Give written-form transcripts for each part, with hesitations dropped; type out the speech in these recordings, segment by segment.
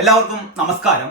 എല്ലാവർക്കും നമസ്കാരം.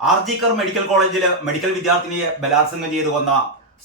ആർജിക്കർ മെഡിക്കൽ കോളേജിൽ മെഡിക്കൽ വിദ്യാർത്ഥിനിയെ ബലാത്സംഗം ചെയ്തു കൊന്ന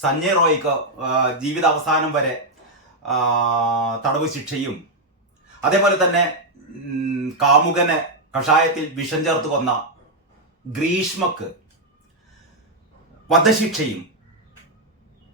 സഞ്ജയ് റോയ്ക്ക് ജീവിതാവസാനം വരെ തടവ് ശിക്ഷയും, അതേപോലെ തന്നെ കാമുകനെ കഷായത്തിൽ വിഷം ചേർത്ത് കൊന്ന ഗ്രീഷ്മക്ക് വധശിക്ഷയും,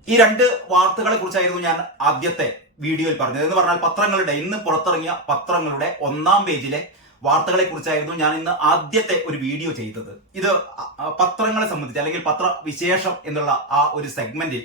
ഈ രണ്ട് വാർത്തകളെ കുറിച്ചായിരുന്നു ഞാൻ ആദ്യത്തെ വീഡിയോയിൽ പറഞ്ഞത്. എന്ന് പറഞ്ഞാൽ ഇന്ന് പുറത്തിറങ്ങിയ പത്രങ്ങളുടെ ഒന്നാം പേജിലെ വാർത്തകളെ കുറിച്ചായിരുന്നു ഞാൻ ഇന്ന് ആദ്യത്തെ ഒരു വീഡിയോ ചെയ്തത്. ഇത് പത്രങ്ങളെ സംബന്ധിച്ച് അല്ലെങ്കിൽ പത്രവിശേഷം എന്നുള്ള ആ ഒരു സെഗ്മെന്റിൽ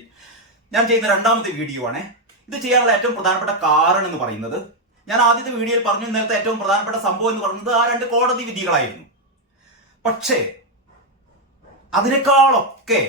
ഞാൻ ചെയ്യുന്ന രണ്ടാമത്തെ വീഡിയോ ആണ്. ഇത് ചെയ്യാനുള്ള ഏറ്റവും പ്രധാനപ്പെട്ട കാരണം എന്ന് പറയുന്നത്, ഞാൻ ആദ്യത്തെ വീഡിയോയിൽ പറഞ്ഞു ഇന്നലത്തെ ഏറ്റവും പ്രധാനപ്പെട്ട സംഭവം എന്ന് പറയുന്നത് ആ രണ്ട് കോടതി വിധികളായിരുന്നു. പക്ഷേ അതിനേക്കാളൊക്കെ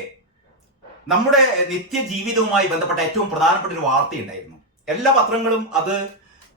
നമ്മുടെ നിത്യജീവിതവുമായി ബന്ധപ്പെട്ട ഏറ്റവും പ്രധാനപ്പെട്ട ഒരു വാർത്തയുണ്ടായിരുന്നു. എല്ലാ പത്രങ്ങളും അത്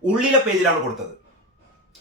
ഉള്ളിലെ പേജിലാണ് കൊടുത്തത്.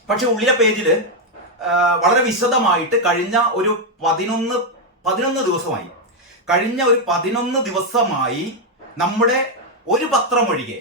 പക്ഷെ ഉള്ളിലെ പേജിൽ വളരെ വിശദമായിട്ട് കഴിഞ്ഞ ഒരു 11 ദിവസമായി നമ്മുടെ ഒരു പത്രം ഒഴികെ,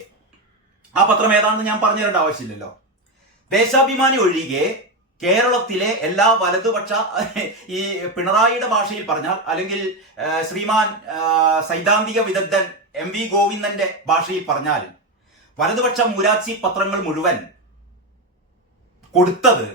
ആ പത്രം ഏതാണെന്ന് ഞാൻ പറഞ്ഞു തരേണ്ട ആവശ്യമില്ലല്ലോ, ദേശാഭിമാനി ഒഴികെ കേരളത്തിലെ എല്ലാ വലതുപക്ഷ, ഈ പിണറായിയുടെ ഭാഷയിൽ പറഞ്ഞാൽ അല്ലെങ്കിൽ ശ്രീമാൻ സൈദ്ധാന്തിക വിദഗ്ധൻ MV ഗോവിന്ദന്റെ ഭാഷയിൽ പറഞ്ഞാൽ വലതുപക്ഷ മൂരാച്ചി പത്രങ്ങൾ മുഴുവൻ കൊടുത്തത്,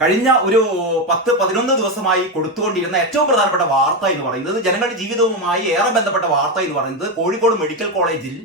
കഴിഞ്ഞ ഒരു 10-11 ദിവസമായി കൊടുത്തുകൊണ്ടിരുന്ന ഏറ്റവും പ്രധാനപ്പെട്ട വാർത്ത എന്ന് പറയുന്നത്, ജനങ്ങളുടെ ജീവിതവുമായി ഏറെ ബന്ധപ്പെട്ട വാർത്ത എന്ന് പറയുന്നത്, കോഴിക്കോട് മെഡിക്കൽ കോളേജിൽ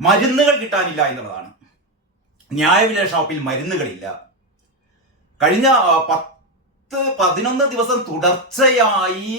മരുന്നുകൾ കിട്ടാനില്ല എന്നുള്ളതാണ്. ന്യായവില ഷോപ്പിൽ മരുന്നുകളില്ല. കഴിഞ്ഞ 10-11 ദിവസം തുടർച്ചയായി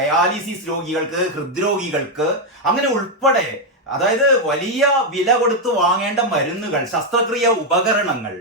ഡയാലിസിസ് രോഗികൾക്ക്, ഹൃദ്രോഗികൾക്ക്, അങ്ങനെ ഉൾപ്പെടെ, അതായത് വലിയ വില കൊടുത്ത് വാങ്ങേണ്ട മരുന്നുകൾ, ശസ്ത്രക്രിയ ഉപകരണങ്ങൾ,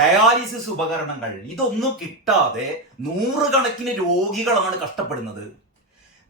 ഡയാലിസിസ് ഉപകരണങ്ങൾ, ഇതൊന്നും കിട്ടാതെ നൂറുകണക്കിന് രോഗികളാണ് കഷ്ടപ്പെടുന്നത്.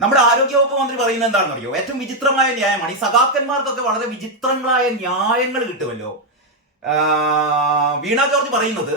നമ്മുടെ ആരോഗ്യവകുപ്പ് മന്ത്രി പറയുന്നത് എന്താണെന്ന് അറിയോ? ഏറ്റവും വിചിത്രമായ ന്യായമാണ്. ഈ സഖാക്കന്മാർക്കൊക്കെ വളരെ വിചിത്രങ്ങളായ ന്യായങ്ങൾ കിട്ടുമല്ലോ. വീണ ജോർജ് പറയുന്നത്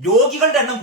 രോഗികളുടെ എണ്ണം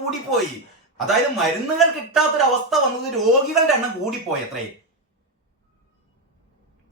കൂടിപ്പോയി. അതായത് മരുന്നുകൾ കിട്ടാത്തൊരവസ്ഥ വന്നത് രോഗികളുടെ എണ്ണം കൂടിപ്പോയി അത്രേ.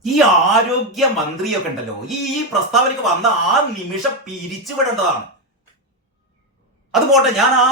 ഈ ആരോഗ്യ മന്ത്രിയൊക്കെ ഉണ്ടല്ലോ, ഈ പ്രസ്താവനയ്ക്ക് വന്ന ആ നിമിഷം പിരിച്ചുവിടേണ്ടതാണ്. അത് പോട്ടെ, ഞാൻ ആ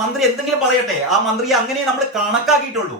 മന്ത്രി എന്തെങ്കിലും പറയട്ടെ, ആ മന്ത്രിയെ അങ്ങനെ നമ്മൾ കണക്കാക്കിയിട്ടുള്ളൂ.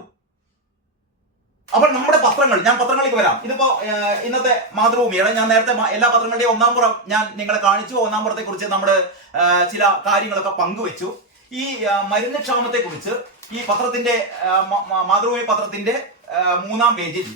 അപ്പോൾ നമ്മുടെ ഞാൻ പത്രങ്ങളിലേക്ക് വരാം. ഇതിപ്പോ ഇന്നത്തെ മാതൃഭൂമിയാണ്. ഞാൻ നേരത്തെ എല്ലാ പത്രങ്ങളുടെയും ഒന്നാം പുറം ഞാൻ നിങ്ങളെ കാണിച്ചു. ഒന്നാം പുറത്തെ കുറിച്ച് നമ്മൾ ചില കാര്യങ്ങളൊക്കെ പങ്കുവെച്ചു. ഈ മരുന്ന് ക്ഷാമത്തെ കുറിച്ച് ഈ പത്രത്തിന്റെ, മാതൃഭൂമി പത്രത്തിന്റെ 3-ാം പേജിൽ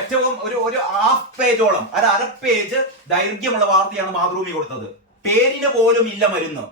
ഏറ്റവും ഒരു ഹാഫ് പേജോളം, അര പേജ് ദൈർഘ്യമുള്ള വാർത്തയാണ് മാതൃഭൂമി കൊടുത്തത്. പേരിന് പോലും ഇല്ല മരുന്ന്,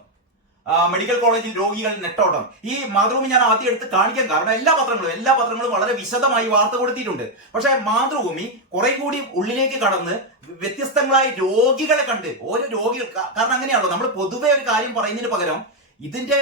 മെഡിക്കൽ കോളേജിൽ രോഗികൾ നെട്ടോട്ടം. ഈ മാതൃഭൂമി ഞാൻ ആദ്യം എടുത്ത് കാണിക്കാൻ കാരണം, എല്ലാ പത്രങ്ങളും വളരെ വിശദമായി വാർത്ത കൊടുത്തിട്ടുണ്ട്. പക്ഷെ മാതൃഭൂമി കുറെ കൂടി ഉള്ളിലേക്ക് കടന്ന് വ്യത്യസ്തങ്ങളായ രോഗികളെ കണ്ട്, ഓരോ രോഗികൾ, കാരണം അങ്ങനെയാണല്ലോ നമ്മൾ പൊതുവെ ഒരു കാര്യം പറയുന്നതിന് പകരം ഇതിന്റെ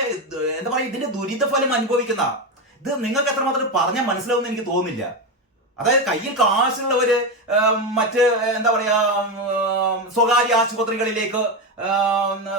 എന്താ പറയുക, ഇതിന്റെ ദുരിത ഫലം അനുഭവിക്കുന്ന ഇത് നിങ്ങൾക്ക് എത്രമാത്രം പറഞ്ഞാൽ മനസ്സിലാവുമെന്ന് എനിക്ക് തോന്നുന്നില്ല. അതായത് കയ്യിൽ കാശുള്ളവര് മറ്റ് എന്താ പറയാ, സ്വകാര്യ ആശുപത്രികളിലേക്ക്,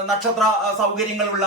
നക്ഷത്ര സൗകര്യങ്ങളുള്ള,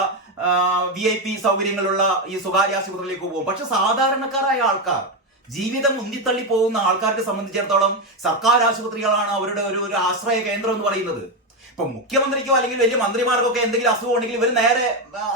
VIP സൗകര്യങ്ങളുള്ള ഈ സ്വകാര്യ ആശുപത്രിയിലേക്ക് പോകും. പക്ഷെ സാധാരണക്കാരായ ആൾക്കാർ, ജീവിതം ഉന്തിത്തള്ളി പോകുന്ന ആൾക്കാരെ സംബന്ധിച്ചിടത്തോളം സർക്കാർ ആശുപത്രികളാണ് അവരുടെ ഒരു ആശ്രയ കേന്ദ്രം എന്ന് പറയുന്നത്. ഇപ്പൊ മുഖ്യമന്ത്രിക്കോ അല്ലെങ്കിൽ വലിയ മന്ത്രിമാർക്കൊക്കെ എന്തെങ്കിലും അസുഖം ഉണ്ടെങ്കിൽ ഇവർ നേരെ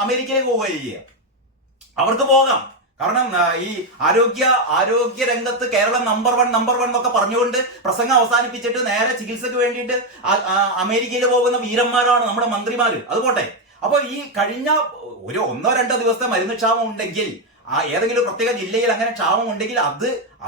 അമേരിക്കയിലേക്ക് പോവുകയാണ് ചെയ്യുക. അവർക്ക് പോകാം. കാരണം ഈ ആരോഗ്യ രംഗത്ത് കേരളം നമ്പർ വൺ എന്നൊക്കെ പറഞ്ഞുകൊണ്ട് പ്രസംഗം അവസാനിപ്പിച്ചിട്ട് നേരെ ചികിത്സയ്ക്ക് വേണ്ടിയിട്ട് അമേരിക്കയിൽ പോകുന്ന വീരന്മാരാണ് നമ്മുടെ മന്ത്രിമാര്. അതുപോട്ടെ. അപ്പൊ ഈ കഴിഞ്ഞ ഒരു 1-2 ദിവസത്തെ മരുന്ന് ക്ഷാമം ഉണ്ടെങ്കിൽ, ഏതെങ്കിലും പ്രത്യേക ജില്ലയിൽ അങ്ങനെ ക്ഷാമം ഉണ്ടെങ്കിൽ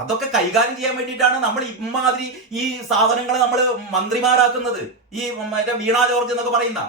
അതൊക്കെ കൈകാര്യം ചെയ്യാൻ വേണ്ടിയിട്ടാണ് നമ്മൾ ഇമാതിരി ഈ സാധനങ്ങൾ നമ്മൾ മന്ത്രിമാരാക്കുന്നത്. ഈ മറ്റേ വീണ ജോർജ് എന്നൊക്കെ പറയുന്ന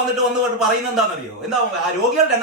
വന്നിട്ട് പറയുന്നത് എന്താണെന്നറിയോ? രോഗികളുടെ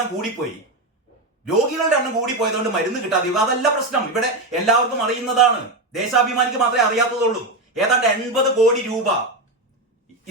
എണ്ണം കൂടിപ്പോയതുകൊണ്ട് മരുന്ന് കിട്ടാതെ. അതല്ല പ്രശ്നം. ഇവിടെ എല്ലാവർക്കും അറിയുന്നതാണ്. ദേശാഭിമാനിക്ക് മാത്രമേ അറിയാത്തതുള്ളൂ. ഏതാണ്ട് 80 കോടി രൂപ.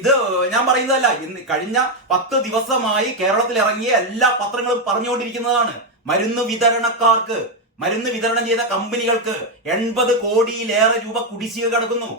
ഇത് ഞാൻ പറയുന്നതല്ല, കഴിഞ്ഞ 10 ദിവസമായി കേരളത്തിൽ ഇറങ്ങിയ എല്ലാ പത്രങ്ങളും പറഞ്ഞുകൊണ്ടിരിക്കുന്നതാണ്. മരുന്ന് വിതരണക്കാർക്ക്, മരുന്ന് വിതരണം ചെയ്ത കമ്പനികൾക്ക് 80 കോടിയിലേറെ രൂപ കുടിശ്ശിക കിടക്കുന്നു.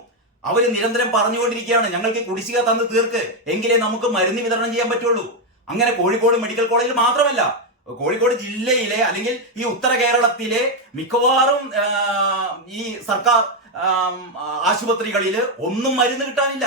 അവര് നിരന്തരം പറഞ്ഞുകൊണ്ടിരിക്കുകയാണ്, ഞങ്ങൾക്ക് കുടിശ്ശിക തന്ന് തീർക്ക്, എങ്കിലേ നമുക്ക് മരുന്ന് വിതരണം ചെയ്യാൻ പറ്റുള്ളൂ. അങ്ങനെ കോഴിക്കോട് മെഡിക്കൽ കോളേജിൽ മാത്രമല്ല, കോഴിക്കോട് ജില്ലയിലെ അല്ലെങ്കിൽ ഈ ഉത്തര കേരളത്തിലെ മിക്കവാറും ഈ സർക്കാർ ആശുപത്രികളിൽ ഒന്നും മരുന്ന് കിട്ടാനില്ല.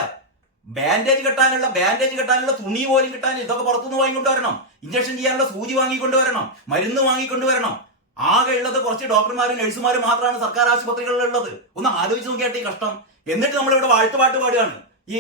ബാൻഡേജ് കെട്ടാനുള്ള തുണി പോലും കിട്ടാനില്ല. ഇതൊക്കെ പുറത്തുനിന്ന് വാങ്ങിക്കൊണ്ടുവരണം. ഇഞ്ചക്ഷൻ ചെയ്യാനുള്ള സൂചി വാങ്ങിക്കൊണ്ടുവരണം, മരുന്ന് വാങ്ങിക്കൊണ്ടുവരണം. ആകെ ഉള്ളത് കുറച്ച് ഡോക്ടർമാരും നഴ്സുമാരും മാത്രമാണ് സർക്കാർ ആശുപത്രികളിൽ ഉള്ളത്. ഒന്ന് ആലോചിച്ച് നോക്കിയാട്ടെ ഈ കഷ്ടം. എന്നിട്ട് നമ്മളിവിടെ വാഴ്ത്തുപാട്ട് പാടുകയാണ്. ഈ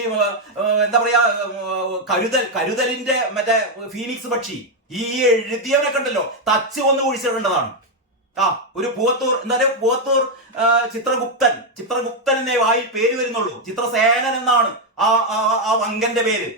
എന്താ പറയാ, കരുതലിന്റെ മറ്റേ ഫീനിക്സ് പക്ഷി ഈ എഴുതിയവനെ കണ്ടല്ലോ തച്ച് ഒന്ന് കുഴിച്ചിടേണ്ടതാണ്. ഒരു പൂവത്തൂർ എന്താ പറയുക, പൂവത്തൂർ ചിത്രഗുപ്തൻ എന്നേ വായിൽ പേര് വരുന്നുള്ളൂ. ചിത്രസേനൻ എന്നാണ് ആ വങ്കന്റെ പേര്.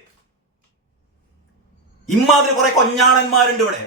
ഇമാതിരി കുറെ കൊഞ്ഞാണന്മാരുണ്ട് ഇവിടെ.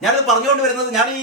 ഞാനിത് പറഞ്ഞുകൊണ്ട് വരുന്നത്, ഞാൻ ഈ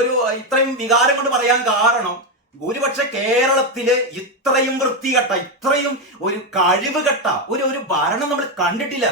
ഒരു ഇത്രയും വികാരം കൊണ്ട് പറയാൻ കാരണം, ഒരുപക്ഷെ കേരളത്തില് ഇത്രയും വൃത്തികെട്ട, ഇത്രയും ഒരു കഴിവ് കെട്ട ഒരു ഭരണം നമ്മൾ കണ്ടിട്ടില്ല.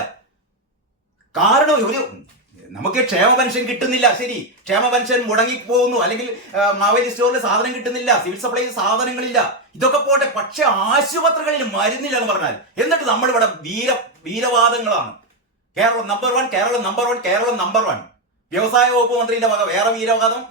കാരണം നമുക്ക് ക്ഷേമ പെൻഷൻ കിട്ടുന്നില്ല, ശരി, ക്ഷേമ പെൻഷൻ മുടങ്ങിപ്പോകുന്നു, അല്ലെങ്കിൽ മാവേലി സ്റ്റോറിൽ സാധനം കിട്ടുന്നില്ല, സിവിൽ സപ്ലൈസ് സാധനങ്ങളില്ല, ഇതൊക്കെ പോട്ടെ. പക്ഷെ ആശുപത്രികളിൽ മരുന്നില്ല എന്ന് പറഞ്ഞാൽ, എന്നിട്ട് നമ്മളിവിടെ വീരവാദങ്ങളാണ്. Keralam number one. വ്യവസായ വകുപ്പ് മന്ത്രിയുടെ വക വേറെ വീരവാദം,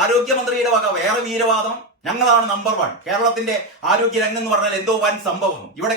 ആരോഗ്യമന്ത്രിയുടെ വക വേറെ വീരവാദം. ഞങ്ങളാണ് നമ്പർ 1. കേരളത്തിന്റെ ആരോഗ്യ രംഗം എന്ന് പറഞ്ഞാൽ എന്തോ വൻ സംഭവം. ഇവിടെ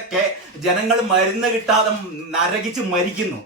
ജനങ്ങൾ മരുന്ന് കിട്ടാതെ നരകിച്ച് മരിക്കുന്നു.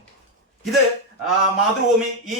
ഇത് മാതൃഭൂമി ഈ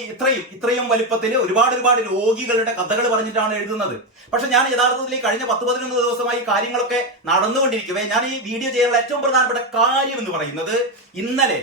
ഇത്രയും വലിപ്പത്തിൽ ഒരുപാട് രോഗികളുടെ കഥകൾ പറഞ്ഞിട്ടാണ് എഴുതുന്നത്. പക്ഷെ ഞാൻ യഥാർത്ഥത്തിൽ കഴിഞ്ഞ 10-11 ദിവസമായി കാര്യങ്ങളൊക്കെ നടന്നുകൊണ്ടിരിക്കവേ ഞാൻ ഈ വീഡിയോ ചെയ്യാനുള്ള ഏറ്റവും പ്രധാനപ്പെട്ട കാര്യം എന്ന് പറയുന്നത്, ഇന്നലെ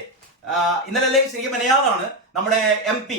ശരിക്കും മെനയാതാണ് നമ്മുടെ MP,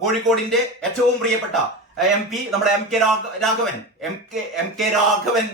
കോഴിക്കോടിന്റെ ഏറ്റവും പ്രിയപ്പെട്ട MP നമ്മുടെ എം കെ രാഘവൻ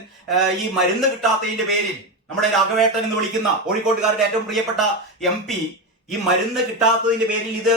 ഈ മരുന്ന് കിട്ടാത്തതിന്റെ പേരിൽ, നമ്മുടെ രാഘവേട്ടൻ എന്ന് വിളിക്കുന്ന കോഴിക്കോട്ടുകാരുടെ ഏറ്റവും പ്രിയപ്പെട്ട MP ഈ മരുന്ന് കിട്ടാത്തതിന്റെ പേരിൽ ഇത്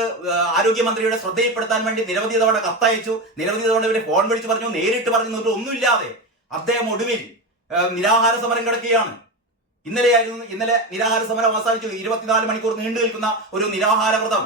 ആരോഗ്യമന്ത്രിയുടെ ശ്രദ്ധയിൽപ്പെടുത്താൻ വേണ്ടി നിരവധി തവണ കത്തയച്ചു, നിരവധി തവണ ഇവരെ ഫോൺ വിളിച്ച് പറഞ്ഞു, നേരിട്ട് പറഞ്ഞു, ഒന്നുമില്ലാതെ അദ്ദേഹം ഒടുവിൽ നിരാഹാര സമരം കിടക്കുകയാണ്. ഇന്നലെ നിരാഹാര സമരം അവസാനിച്ചു. 24 മണിക്കൂർ നീണ്ടു നിൽക്കുന്ന ഒരു നിരാഹാര വ്രതം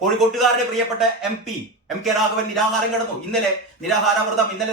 കോഴിക്കോട്ടുകാരുടെ പ്രിയപ്പെട്ട MP എം കെ രാഘവൻ നിരാഹാരം കിടന്നു. ഇന്നലെ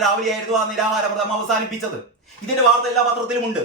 രാവിലെയായിരുന്നു ആ നിരാഹാര വ്രതം അവസാനിപ്പിച്ചത്. ഇതിന്റെ വാർത്ത എല്ലാ പത്രത്തിലുമുണ്ട്,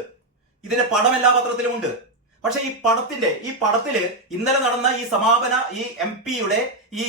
ഇതിന്റെ പടം എല്ലാ പത്രത്തിലുമുണ്ട്. പക്ഷെ ഈ പടത്തില് ഇന്നലെ നടന്ന ഈ സമാപന ഈ MP-യുടെ ഈ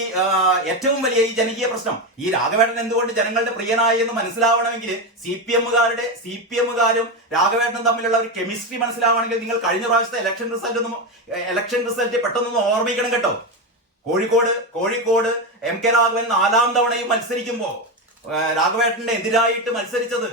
ഏറ്റവും വലിയ ഈ ജനകീയ പ്രശ്നം, ഈ രാഘവേട്ടൻ എന്തുകൊണ്ട് ജനങ്ങളുടെ പ്രിയനായി എന്ന് മനസ്സിലാവണമെങ്കിൽ CPM-കാരും രാഘവേട്ടനും തമ്മിലുള്ള ഒരു കെമിസ്ട്രി മനസ്സിലാവണമെങ്കിൽ നിങ്ങൾ കഴിഞ്ഞ പ്രാവശ്യത്തെ ഇലക്ഷൻ റിസൾട്ട് പെട്ടെന്നൊന്ന് ഓർമ്മിക്കണം കേട്ടോ. കോഴിക്കോട് എം കെ രാഘവൻ 4ാം തവണയും മത്സരിക്കുമ്പോ രാഘവേട്ടന്റെ എതിരായിട്ട് മത്സരിച്ചത്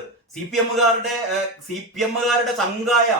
CPM-കാരുടെ ചങ്കായ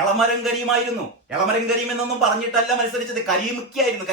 എളമരം കരീമായിരുന്നു. എളമരം കരീം എന്നൊന്നും പറഞ്ഞിട്ടല്ല മത്സരിച്ചത്, കരീംക്കായിരുന്നു.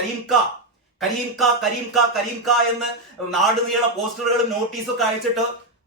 കരീംക്ക എന്ന് നാടുനീള പോസ്റ്ററുകളും നോട്ടീസും ഒക്കെ അയച്ചിട്ട്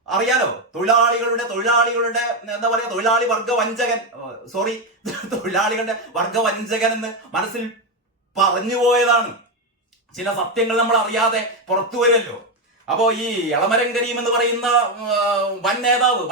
അറിയാലോ, തൊഴിലാളികളുടെ എന്താ പറയാ, തൊഴിലാളികളുടെ വർഗവഞ്ചകൻ എന്ന് മനസ്സിൽ പറഞ്ഞു പോയതാണ്. ചില സത്യങ്ങൾ നമ്മൾ അറിയാതെ പുറത്തു വരുമല്ലോ. അപ്പോ ഈ എളമരം കരീം എന്ന് പറയുന്ന വൻ നേതാവ്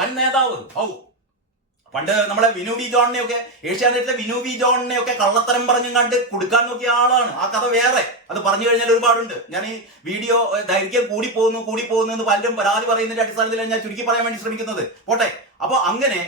പണ്ട് നമ്മളെ വിനു വി ജോണിനെയൊക്കെ, ഏഷ്യാനെറ്റിലെ വിനു വി ജോണിനെയൊക്കെ കള്ളത്തരം പറഞ്ഞും കണ്ട് കൊടുക്കാൻ നോക്കിയ ആളാണ്. ആ കഥ വേറെ, അത് പറഞ്ഞു കഴിഞ്ഞാൽ ഒരുപാടുണ്ട്. ഞാൻ ഈ വീഡിയോ ദൈർഘ്യം കൂടി പോകുന്നു എന്ന് പലരും പരാതി പറയുന്നതിന്റെ അടിസ്ഥാനത്തിൽ ഞാൻ ചുരുക്കി പറയാൻ വേണ്ടി ശ്രമിക്കുന്നത് പോട്ടെ. അപ്പൊ അങ്ങനെ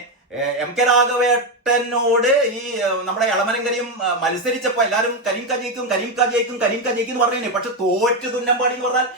എം കെ രാഘവേട്ടനോട് ഈ നമ്മുടെ എളമരം കരീം മത്സരിച്ചപ്പോ എല്ലാരും കരീം ക ജയിക്കും എന്ന് പറഞ്ഞു. പക്ഷെ തോറ്റ് തുന്നമ്പാടി എന്ന് പറഞ്ഞാൽ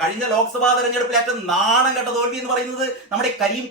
കഴിഞ്ഞ ലോക്സഭാ തെരഞ്ഞെടുപ്പിൽ ഏറ്റവും നാണം കെട്ട തോൽവി എന്ന് പറയുന്നത് നമ്മുടെ കരീം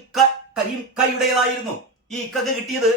കയുടേതായിരുന്നു. ഈ ഇക്കൊക്കെ കിട്ടിയത്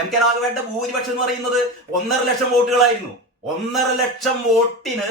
എം കെ രാഘവേട്ടന്റെ ഭൂരിപക്ഷം എന്ന് പറയുന്നത് 1.5 ലക്ഷം വോട്ടുകളായിരുന്നു. 1.5 ലക്ഷം വോട്ടിന്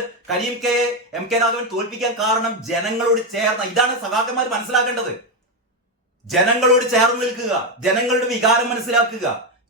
എം കെ രാഘവൻ തോൽപ്പിക്കാൻ കാരണം ജനങ്ങളോട് ചേർന്ന, ഇതാണ് സഖാക്കന്മാർ മനസ്സിലാക്കേണ്ടത്. ജനങ്ങളോട് ചേർന്ന് നിൽക്കുക, ജനങ്ങളുടെ വികാരം മനസ്സിലാക്കുക,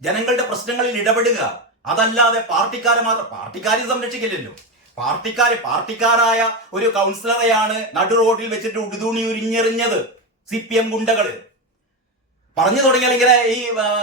ജനങ്ങളുടെ പ്രശ്നങ്ങളിൽ ഇടപെടുക. അതല്ലാതെ പാർട്ടിക്കാരെ സംരക്ഷിക്കില്ലല്ലോ. പാർട്ടിക്കാരായ ഒരു കൗൺസിലറെയാണ് നടു റോഡിൽ വെച്ചിട്ട് ഉടുതുണി ഉരിഞ്ഞെറിഞ്ഞത് CPM ഗുണ്ടകള്. പറഞ്ഞു തുടങ്ങിയാൽ ഇങ്ങനെ ഈ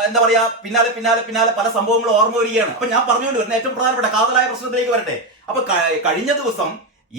എന്താ പറയാ, പിന്നാലെ പല സംഭവങ്ങൾ ഓർമ്മ വരികയാണ്. അപ്പൊ ഞാൻ പറഞ്ഞുകൊണ്ട് വരുന്ന ഏറ്റവും പ്രധാനപ്പെട്ട കാതലായ പ്രശ്നത്തിലേക്ക് വരട്ടെ. അപ്പൊ കഴിഞ്ഞ ദിവസം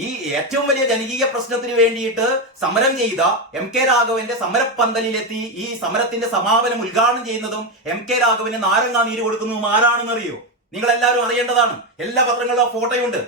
ഈ ഏറ്റവും വലിയ ജനകീയ പ്രശ്നത്തിന് വേണ്ടിയിട്ട് സമരം ചെയ്ത എം കെ രാഘവന്റെ സമരപ്പന്തലിലെത്തി ഈ സമരത്തിന്റെ സമാപനം ഉദ്ഘാടനം ചെയ്യുന്നതും എം കെ രാഘവന് നാരങ്ങാ നീര് കൊടുക്കുന്നതും ആരാണെന്ന് അറിയോ? നിങ്ങൾ എല്ലാവരും അറിയേണ്ടതാണ്. എല്ലാ പത്രങ്ങളിലും ഫോട്ടോയുണ്ട്.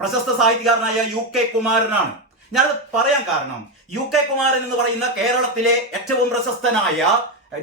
പ്രശസ്ത സാഹിത്യകാരനായ UK കുമാരനാണ്. ഞാനത് പറയാൻ കാരണം, UK കുമാരൻ എന്ന് പറയുന്ന കേരളത്തിലെ ഏറ്റവും പ്രശസ്തനായ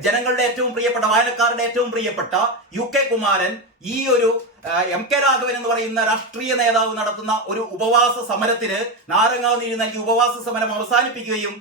ജനങ്ങളുടെ ഏറ്റവും പ്രിയപ്പെട്ട, വായനക്കാരുടെ ഏറ്റവും പ്രിയപ്പെട്ട UK കുമാരൻ ഈ ഒരു MK രാഘവൻ എന്ന് പറയുന്ന രാഷ്ട്രീയ നേതാവ് നടത്തുന്ന ഒരു ഉപവാസ സമരത്തിന് നാരങ്ങാവ് നീര് നൽകി ഉപവാസ സമരം അവസാനിപ്പിക്കുകയും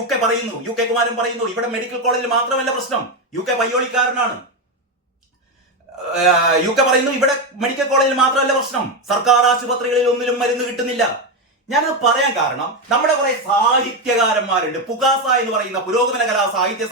UK കുമാരൻ പറയുന്നു, ഇവിടെ മെഡിക്കൽ കോളേജിൽ മാത്രമല്ല പ്രശ്നം, UK പയ്യോളിക്കാരനാണ്. UK പറയുന്നു ഇവിടെ മെഡിക്കൽ കോളേജിൽ മാത്രമല്ല പ്രശ്നം, സർക്കാർ ആശുപത്രികളിൽ ഒന്നിലും മരുന്ന് കിട്ടുന്നില്ല. ഞാനത് പറയാൻ കാരണം നമ്മുടെ കുറെ സാഹിത്യകാരന്മാരുണ്ട്. പുകാസ എന്ന് പറയുന്ന പുരോഗമന കലാ സാഹിത്യ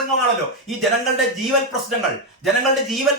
സംഘമാണല്ലോ ഈ ജനങ്ങളുടെ ജീവൽ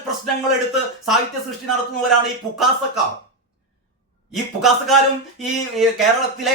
പ്രശ്നങ്ങൾ എടുത്ത് സാഹിത്യ സൃഷ്ടി നടത്തുന്നവരാണ് ഈ പുകാസക്കാർ. ഈ പുകാസക്കാരും ഈ കേരളത്തിലെ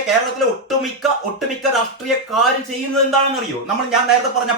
ഒട്ടുമിക്ക രാഷ്ട്രീയക്കാരും ചെയ്യുന്നത് എന്താണെന്നറിയോ? ഞാൻ നേരത്തെ പറഞ്ഞ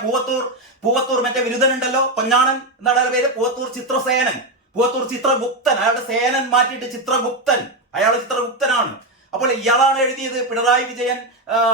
പൂവത്തൂർ മറ്റേ വിരുദ്ധനുണ്ടല്ലോ, പൊന്നാണൻ എന്താണ് പേര്, പൂവത്തൂർ ചിത്രഗുപ്തൻ, അയാളുടെ സേനൻ മാറ്റിയിട്ട് ചിത്രഗുപ്തൻ, അയാൾ ചിത്രഗുപ്തനാണ്. അപ്പോൾ ഇയാളാണ് എഴുതിയത് പിണറായി വിജയൻ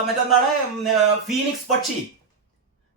മറ്റെന്താണ് ഫീനിക്സ് പക്ഷി.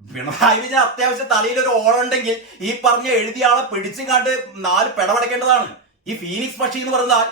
പിണറായി വിജയൻ അത്യാവശ്യം തലയിൽ ഒരു ഓളുണ്ടെങ്കിൽ ഈ പറഞ്ഞ എഴുതിയ ആളെ പിടിച്ചു കണ്ട് 4 പെടപടക്കേണ്ടതാണ്. ഈ ഫീനിക്സ് പക്ഷി എന്ന് പറഞ്ഞാൽ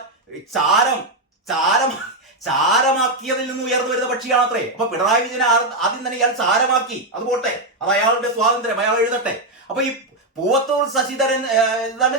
ചാരമാക്കിയതിൽ നിന്ന് ഉയർന്നു വരുന്ന പക്ഷിയാണത്രേ. അപ്പൊ പിണറായി വിജയൻ ആദ്യം തന്നെ ഇയാൾ ചാരമാക്കി, അത് പോട്ടെ, അത് അയാളുടെ സ്വാതന്ത്ര്യം, അയാൾ എഴുതട്ടെ. അപ്പൊ ഈ പൂവത്തൂർ ശശിധരൻ എന്താണ്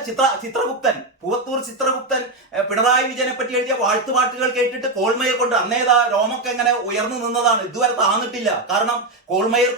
പൂവത്തൂർ ചിത്രഗുപ്തൻ പിണറായി വിജയനെ പറ്റി എഴുതിയ വാഴ്ത്തുപാട്ടുകൾ കേട്ടിട്ട് കോൾമേയർ കൊണ്ട് അന്നേതാ രോമൊക്കെ എങ്ങനെ ഉയർന്നു നിന്നതാണ്, ഇതുവരെ താന്നിട്ടില്ല. കാരണം കോൾമേയർ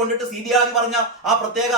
കൊണ്ടിട്ട് സീതിയാദി പറഞ്ഞ ആ പ്രത്യേക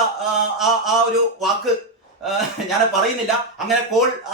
ആ ഒരു വാക്ക് ഞാൻ പറയുന്നില്ല. അങ്ങനെ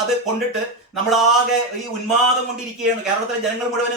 അത് കൊണ്ടിട്ട് നമ്മളാകെ ഈ ഉന്മാദം കൊണ്ടിരിക്കുകയാണ്. കേരളത്തിലെ ജനങ്ങൾ മുഴുവൻ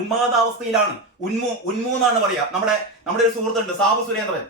ഉന്മാദാവസ്ഥയിലാണ്. ഉന്മു എന്നാണ് പറയാ. നമ്മുടെ ഒരു സുഹൃത്തുണ്ട്, സാബു സുരേന്ദ്രൻ,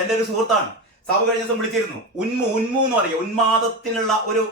എന്റെ ഒരു സുഹൃത്താണ്. സാബു കഴിഞ്ഞ ദിവസം വിളിച്ചിരുന്നു. ഉന്മു എന്ന് പറയുക ഉന്മാദത്തിനുള്ള ഒരു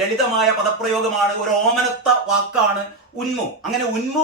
ലളിതമായ പദപ്രയോഗമാണ്, ഒരു ഓമനത്ത വാക്കാണ് ഉന്മു. അങ്ങനെ ഉന്മു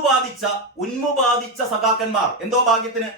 ബാധിച്ച സഖാക്കന്മാർ എന്തോ ഭാഗ്യത്തിന്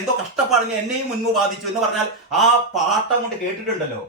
എന്തോ കഷ്ടപ്പാടിന് എന്നെയും ഉന്മു ബാധിച്ചു എന്ന് പറഞ്ഞാൽ ആ പാട്ടം കൊണ്ട് കേട്ടിട്ടുണ്ടല്ലോ.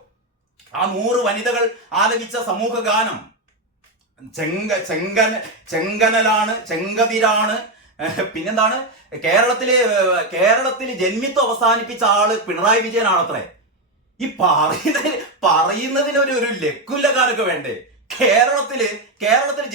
ആ 100 വനിതകൾ ആലപിച്ച സമൂഹ ഗാനം ചെങ്കതിരാണ്. പിന്നെന്താണ്, കേരളത്തില് ജന്മിത്വം അവസാനിപ്പിച്ച ആള് പിണറായി വിജയനാണത്രേ. ഈ പറയുന്നതിനൊരു ലക്കുലകാരൊക്കെ വേണ്ടേ? കേരളത്തില്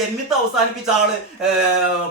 ജന്മിത്വം അവസാനിപ്പിച്ച ആള്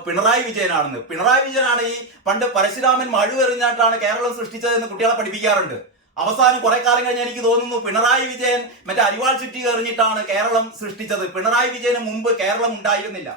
പിണറായി വിജയനാണെന്ന്. പിണറായി വിജയനാണ് ഈ പണ്ട് പരശുരാമൻ മഴുവെറിഞ്ഞായിട്ടാണ് കേരളം സൃഷ്ടിച്ചതെന്ന് കുട്ടികളെ പഠിപ്പിക്കാറുണ്ട്. അവസാനം കുറെ കാലം കഴിഞ്ഞ് എനിക്ക് തോന്നുന്നു പിണറായി വിജയൻ മറ്റേ അരിവാൾ ചുറ്റി എറിഞ്ഞിട്ടാണ് കേരളം സൃഷ്ടിച്ചത്. പിണറായി വിജയന് മുമ്പ് കേരളം ഉണ്ടായിരുന്നില്ല.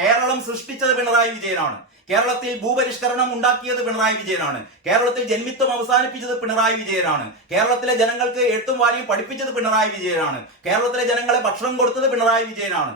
കേരളം സൃഷ്ടിച്ചത് പിണറായി വിജയനാണ്. കേരളത്തിൽ ഭൂപരിഷ്കരണം ഉണ്ടാക്കിയത് പിണറായി വിജയനാണ്. കേരളത്തിൽ ജന്മിത്വം അവസാനിപ്പിച്ചത് പിണറായി വിജയനാണ്. കേരളത്തിലെ ജനങ്ങൾക്ക് എഴുത്തും വായനയും പഠിപ്പിച്ചത് പിണറായി വിജയനാണ്. കേരളത്തിലെ ജനങ്ങളെ ഭക്ഷണം കൊടുത്തത് പിണറായി വിജയനാണ്.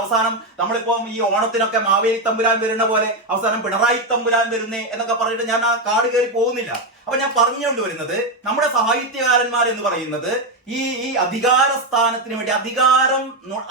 അവസാനം നമ്മളിപ്പം ഈ ഓണത്തിനൊക്കെ മാവേലി തമ്പുരാൻ വരുന്ന പോലെ അവസാനം പിണറായി തമ്പുരാൻ വരുന്നേ എന്നൊക്കെ പറഞ്ഞിട്ട് ഞാൻ ആ കാട് കയറി പോകുന്നില്ല. അപ്പൊ ഞാൻ പറഞ്ഞുകൊണ്ട് വരുന്നത്, നമ്മുടെ സാഹിത്യകാരന്മാർ എന്ന് പറയുന്നത് ഈ അധികാര സ്ഥാനത്തിന് വേണ്ടി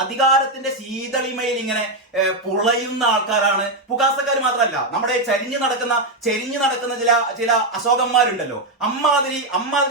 അധികാരത്തിന്റെ ശീതളിമയിൽ ഇങ്ങനെ പുളയുന്ന ആൾക്കാരാണ്. പുകാസക്കാർ മാത്രമല്ല, നമ്മുടെ ചെരിഞ്ഞു നടക്കുന്ന ചില അശോകന്മാരുണ്ടല്ലോ, അമ്മാതിരി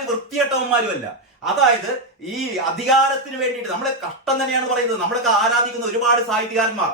വൃത്തികെട്ടവന്മാരും അല്ല. അതായത് ഈ അധികാരത്തിന് വേണ്ടിയിട്ട് നമ്മളെ കഷ്ടം തന്നെയാണ് പറയുന്നത്. നമ്മളൊക്കെ ആരാധിക്കുന്ന ഒരുപാട് സാഹിത്യകാരന്മാർ,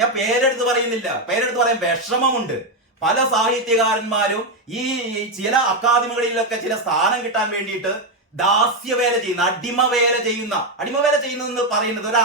ഞാൻ പേരെടുത്ത് പറയാൻ വിഷമമുണ്ട്. പല സാഹിത്യകാരന്മാരും ഈ ചില അക്കാദമികളിലൊക്കെ ചില സ്ഥാനം കിട്ടാൻ വേണ്ടിയിട്ട് ദാസ്യവേല ചെയ്യുന്ന, അടിമവേല ചെയ്യുന്നതെന്ന് പറയുന്നത് ഒരു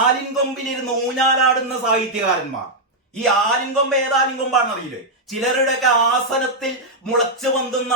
ആലിൻകൊമ്പിലിരുന്ന് ഊഞ്ഞാലാടുന്ന സാഹിത്യകാരന്മാർ. ഈ ആലിൻകൊമ്പ് ഏതാലിൻകൊമ്പാണെന്ന് അറിയില്ലേ? ചിലരുടെയൊക്കെ ആസനത്തിൽ മുളച്ചു പൊന്തുന്ന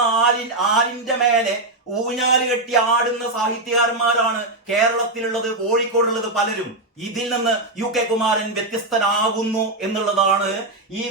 ആലിന്റെ മേലെ ഊഞ്ഞാല് കെട്ടി ആടുന്ന സാഹിത്യകാരന്മാരാണ് കേരളത്തിലുള്ളത്, കോഴിക്കോടുള്ളത് പലരും. ഇതിൽ നിന്ന് UK കുമാരൻ വ്യത്യസ്തനാകുന്നു എന്നുള്ളതാണ് ഈ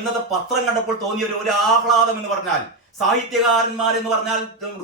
ഇന്നത്തെ പത്രം കണ്ടപ്പോൾ തോന്നിയ ഒരു ആഹ്ലാദം എന്ന് പറഞ്ഞാൽ. സാഹിത്യകാരന്മാരെന്ന് പറഞ്ഞാൽ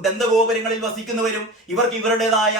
ദന്തഗോപുരങ്ങളിൽ വസിക്കുന്നവരും ഇവർക്ക് ഇവരുടേതായ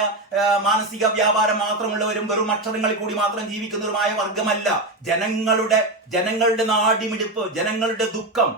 മാനസിക വ്യാപാരം മാത്രമുള്ളവരും വെറും അക്ഷരങ്ങളിൽ കൂടി മാത്രം ജീവിക്കുന്നവരുമായ വർഗമല്ല. ജനങ്ങളുടെ നാടിമിടിപ്പ്, ജനങ്ങളുടെ ദുഃഖം,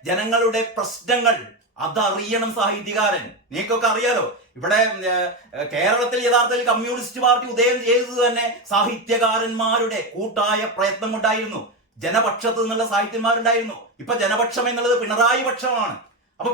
ജനങ്ങളുടെ പ്രശ്നങ്ങൾ അതറിയണം സാഹിത്യകാരൻ. നിങ്ങൾക്കൊക്കെ അറിയാലോ, ഇവിടെ കേരളത്തിൽ യഥാർത്ഥത്തിൽ കമ്മ്യൂണിസ്റ്റ് പാർട്ടി ഉദയം ചെയ്തത് തന്നെ സാഹിത്യകാരന്മാരുടെ കൂട്ടായ പ്രയത്നം കൊണ്ടായിരുന്നു. ജനപക്ഷത്ത് നിന്നുള്ള സാഹിത്യന്മാരുണ്ടായിരുന്നു. ഇപ്പൊ ജനപക്ഷം എന്നുള്ളത് പിണറായി പക്ഷമാണ്. അപ്പൊ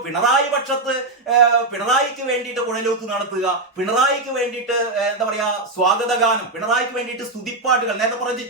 പിണറായിക്ക് വേണ്ടിയിട്ട് കുഴലൂത്ത് നടത്തുക, പിണറായിക്ക് വേണ്ടിയിട്ട് എന്താ പറയാ സ്വാഗതഗാനം, പിണറായിക്ക് വേണ്ടിയിട്ട് സ്തുതിപ്പാട്ടുകൾ. നേരത്തെ പറഞ്ഞ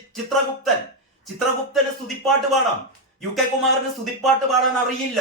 ചിത്രഗുപ്തന് സ്തുതിപ്പാട്ട് പാടാം, UK കുമാരന് സ്തുതിപ്പാട്ട് പാടാൻ അറിയില്ല.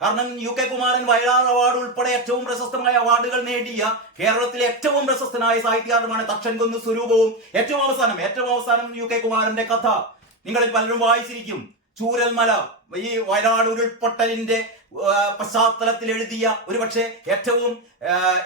കാരണം UK കുമാരൻ വയലാർ അവാർഡ് ഉൾപ്പെടെ ഏറ്റവും പ്രശസ്തമായ അവാർഡുകൾ നേടിയ കേരളത്തിലെ ഏറ്റവും പ്രശസ്തനായ സാഹിത്യകാരനുമാണ്. തക്ഷൻകുന്ന് സ്വരൂപവും ഏറ്റവും അവസാനം UK കുമാരന്റെ കഥ നിങ്ങളിൽ പലരും വായിച്ചിരിക്കും. ചൂരൽമല, ഈ വയനാട് ഉരുൾപൊട്ടലിന്റെ പശ്ചാത്തലത്തിൽ എഴുതിയ ഒരുപക്ഷെ ഏറ്റവും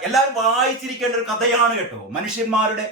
എല്ലാവരും വായിച്ചിരിക്കേണ്ട ഒരു കഥയാണ് കേട്ടോ. മനുഷ്യരുടെ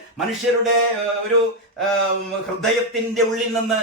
ഒരു ഹൃദയത്തിന്റെ ഉള്ളിൽ നിന്ന്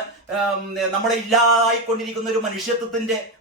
നമ്മളെ ഇല്ലാതായിക്കൊണ്ടിരിക്കുന്ന ഒരു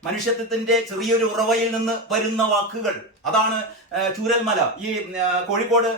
മനുഷ്യത്വത്തിന്റെ ചെറിയൊരു ഉറവയിൽ നിന്ന് വരുന്ന വാക്കുകൾ. അതാണ് ചൂരൽമല. ഈ കോഴിക്കോട്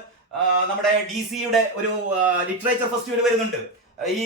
നമ്മുടെ DC-യുടെ ഒരു ലിറ്ററേച്ചർ ഫെസ്റ്റിവൽ വരുന്നുണ്ട്. ഈ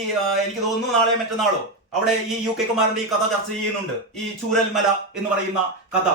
എനിക്ക് തോന്നുന്നു നാളെ മറ്റന്നാളോ അവിടെ ഈ UK കുമാരന്റെ ഈ കഥ ചർച്ച ചെയ്യുന്നുണ്ട്, ഈ ചൂരൽമല എന്ന് പറയുന്ന കഥ.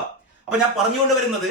അപ്പൊ ഞാൻ പറഞ്ഞുകൊണ്ട് വരുന്നത്,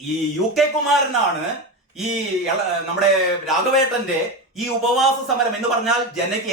ഈ UK കുമാരനാണ് ഈ നമ്മുടെ രാഘവേട്ടന്റെ ഈ ഉപവാസ സമരം എന്ന് പറഞ്ഞാൽ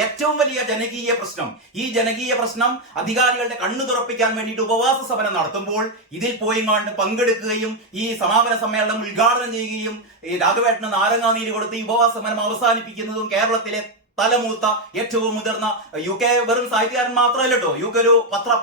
ഏറ്റവും വലിയ ജനകീയ പ്രശ്നം. ഈ ജനകീയ പ്രശ്നം അധികാരികളുടെ കണ്ണു തുറപ്പിക്കാൻ വേണ്ടിയിട്ട് ഉപവാസ സമരം നടത്തുമ്പോൾ ഇതിൽ പോയി പങ്കെടുക്കുകയും ഈ സമാപന സമ്മേളനം ഉദ്ഘാടനം ചെയ്യുകയും ഈ രാഘവേട്ടന് നാരങ്ങാനീര് കൊടുത്ത് ഈ ഉപവാസ സമരം അവസാനിപ്പിക്കുന്നതും കേരളത്തിലെ തലമൂത്ത ഏറ്റവും മുതിർന്ന UK വെറും സാഹിത്യകാരൻ മാത്രമല്ല കേട്ടോ, UK ഒരു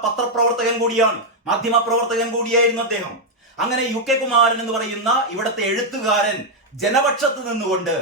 പത്രപ്രവർത്തകൻ കൂടിയാണ്, മാധ്യമ പ്രവർത്തകൻ കൂടിയായിരുന്നു അദ്ദേഹം. അങ്ങനെ UK കുമാരൻ എന്ന് പറയുന്ന ഇവിടുത്തെ എഴുത്തുകാരൻ ജനപക്ഷത്ത് നിന്നുകൊണ്ട്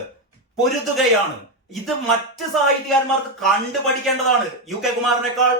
പൊരുതുകയാണ്. ഇത് മറ്റ് സാഹിത്യകാരന്മാർക്ക് കണ്ടുപഠിക്കേണ്ടതാണ്. UK കുമാരനേക്കാൾ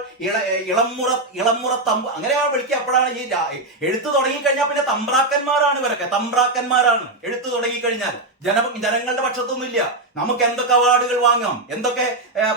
ഇളമുറ അങ്ങനെയാണ് വിളിക്കുക. അപ്പോഴാണ് ഈ എഴുത്ത് തുടങ്ങിക്കഴിഞ്ഞാൽ പിന്നെ തമ്പ്രാക്കന്മാരാണ് ഇവരൊക്കെ, തമ്പ്രാക്കന്മാരാണ്. എഴുത്ത് തുടങ്ങിക്കഴിഞ്ഞാൽ ജനങ്ങളുടെ പക്ഷത്തൊന്നുമില്ല. നമുക്ക് എന്തൊക്കെ അവാർഡുകൾ വാങ്ങാം, എന്തൊക്കെ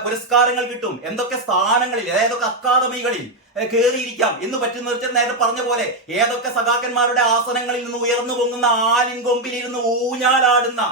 പുരസ്കാരങ്ങൾ കിട്ടും, എന്തൊക്കെ സ്ഥാനങ്ങളിൽ, ഏതൊക്കെ അക്കാദമികളിൽ കയറിയിരിക്കാം എന്ന് പറ്റുന്ന നേരത്തെ പറഞ്ഞ പോലെ ഏതൊക്കെ സഖാക്കന്മാരുടെ ആസനങ്ങളിൽ നിന്ന് ഉയർന്നു പൊങ്ങുന്ന ആലിൻ കൊമ്പിലിരുന്ന് ഊഞ്ഞാലാടുന്ന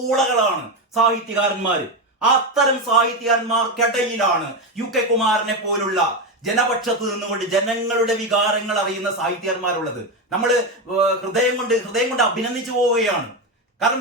ഊളകളാണ് സാഹിത്യകാരന്മാര്. അത്തരം സാഹിത്യകാരന്മാർക്കിടയിലാണ് UK കുമാരനെ പോലുള്ള ജനപക്ഷത്ത് നിന്നുകൊണ്ട് ജനങ്ങളുടെ വികാരങ്ങൾ അറിയുന്ന സാഹിത്യകാരന്മാരുള്ളത്. നമ്മള് ഹൃദയം കൊണ്ട് അഭിനന്ദിച്ചു പോവുകയാണ്. കാരണം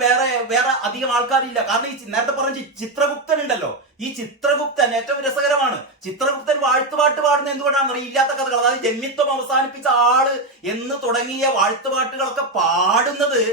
വേറെ അധികം ആൾക്കാരില്ല. കാരണം ഈ നേരത്തെ പറഞ്ഞ ചിത്രഗുപ്തൻ ഉണ്ടല്ലോ, ഈ ചിത്രഗുപ്തൻ ഏറ്റവും രസകരമാണ്. ചിത്രഗുപ്തൻ വാഴ്ത്തുപാട്ട് പാടുന്ന എന്തുകൊണ്ടാണെന്ന് അറിയാം. ഇല്ലാത്ത കഥകൾ, അതായത് ജന്മിത്വം അവസാനിപ്പിച്ച ആള് എന്ന് തുടങ്ങിയ വാഴ്ത്തുപാട്ടുകളൊക്കെ പാടുന്നത്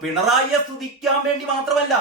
പിണറായിയെ സ്തുതിക്കാൻ വേണ്ടി മാത്രമല്ല,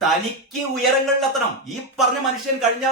തനിക്ക് ഉയരങ്ങളിലെത്തണം. ഈ പറഞ്ഞ മനുഷ്യൻ കഴിഞ്ഞ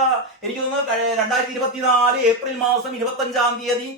എനിക്ക് തോന്നുന്നു 2024 ഏപ്രിൽ മാസം 25-ാം തീയതി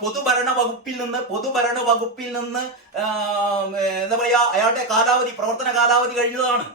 പൊതുഭരണ വകുപ്പിൽ നിന്ന് എന്താ പറയാ, അയാളുടെ പ്രവർത്തന കാലാവധി കഴിഞ്ഞതാണ്.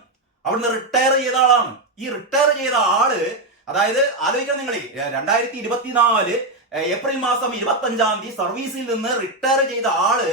അവിടുന്ന് റിട്ടയർ ചെയ്ത ആളാണ്. ഈ റിട്ടയർ ചെയ്ത ആള്, അതായത് ആലോചിക്കണം നിങ്ങൾ, 2024 ഏപ്രിൽ മാസം 25-ാം തീയതി സർവീസിൽ നിന്ന് റിട്ടയർ ചെയ്ത ആള്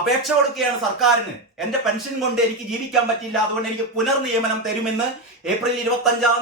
അപേക്ഷ കൊടുക്കുകയാണ് സർക്കാരിന്. എന്റെ പെൻഷൻ കൊണ്ട് എനിക്ക് ജീവിക്കാൻ പറ്റില്ല, അതുകൊണ്ട് എനിക്ക് പുനർനിയമനം തരുമെന്ന് ഏപ്രിൽ 25-ാം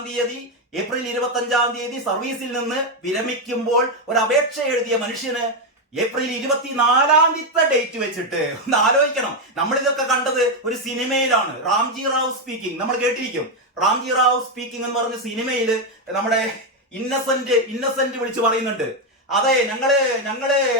തീയതി സർവീസിൽ നിന്ന് വിരമിക്കുമ്പോൾ ഒരു അപേക്ഷ എഴുതിയ മനുഷ്യന് ഏപ്രിൽ 24-ാം തീയതി ഡേറ്റ് വെച്ചിട്ട് ഒന്ന് ആലോചിക്കണം. നമ്മളിതൊക്കെ കണ്ടത് ഒരു സിനിമയിലാണ്, റാംജി റാവു സ്പീക്കിംഗ്, നമ്മൾ കേട്ടിരിക്കും. റാംജി റാവു സ്പീക്കിംഗ് എന്ന് പറഞ്ഞ സിനിമയിൽ നമ്മുടെ ഇന്നസെന്റ് വിളിച്ചു പറയുന്നുണ്ട്, അതെ ഞങ്ങള്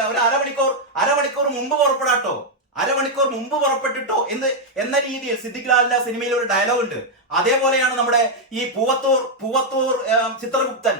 ഒരു അരമണിക്കൂർ മുമ്പ് പുറപ്പെടാട്ടോ, അരമണിക്കൂർ മുമ്പ് പുറപ്പെട്ടിട്ടോ എന്ന രീതിയിൽ സിദ്ദിഖ് ലാലിന്റെ സിനിമയിൽ ഒരു ഡയലോഗ് ഉണ്ട്. അതേപോലെയാണ് നമ്മുടെ ഈ പൂവത്തൂർ ചിത്രഗുപ്തൻ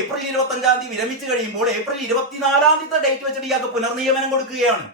ഏപ്രിൽ 25-ാം തീയതി വിരമിച്ചു കഴിയുമ്പോൾ ഏപ്രിൽ 24-ാം തീയതി ഡേറ്റ് വെച്ചിട്ട് ഇയാൾക്ക് പുനർനിയമനം കൊടുക്കുകയാണ്.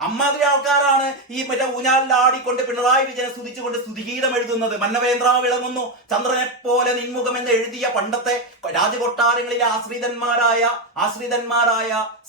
അമ്മാതിരി ആൾക്കാരാണ് ഈ മറ്റേ ഊഞ്ഞാലിലാടിക്കൊണ്ട് പിണറായി വിജയനെ സ്തുതിച്ചുകൊണ്ട് സ്തുതിഗീതം എഴുതുന്നത്. മന്നവേന്ദ്ര വിളങ്ങുന്നു ചന്ദ്രനെ പോലെ നിൻമുഖം എന്ന് എഴുതിയ പണ്ടത്തെ രാജകൊട്ടാരങ്ങളിലെ ആശ്രിതന്മാരായ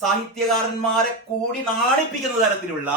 സാഹിത്യകാരന്മാരെ കൂടി നാണിപ്പിക്കുന്ന തരത്തിലുള്ള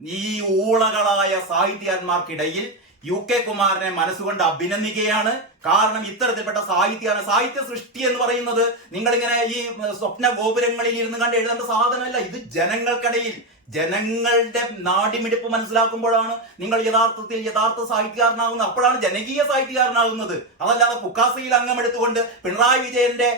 ഈ ഊളകളായ സാഹിത്യകാരന്മാർക്കിടയിൽ UK കുമാരനെ മനസ്സുകൊണ്ട് അഭിനന്ദിക്കുകയാണ്. കാരണം ഇത്തരത്തിൽപ്പെട്ട സാഹിത്യ സൃഷ്ടി എന്ന് പറയുന്നത് നിങ്ങളിങ്ങനെ ഈ സ്വപ്ന ഗോപുരങ്ങളിൽ ഇരുന്ന് കണ്ട് എഴുതേണ്ട സാധനമല്ല. ഇത് ജനങ്ങൾക്കിടയിൽ ജനങ്ങളുടെ നാടിമിടിപ്പ് മനസ്സിലാക്കുമ്പോഴാണ് നിങ്ങൾ യഥാർത്ഥ സാഹിത്യകാരനാകുന്നത്. അപ്പോഴാണ് ജനകീയ സാഹിത്യകാരനാകുന്നത്. അതല്ലാതെ പുക്കാസയിൽ അംഗമെടുത്തുകൊണ്ട് പിണറായി വിജയന്റെ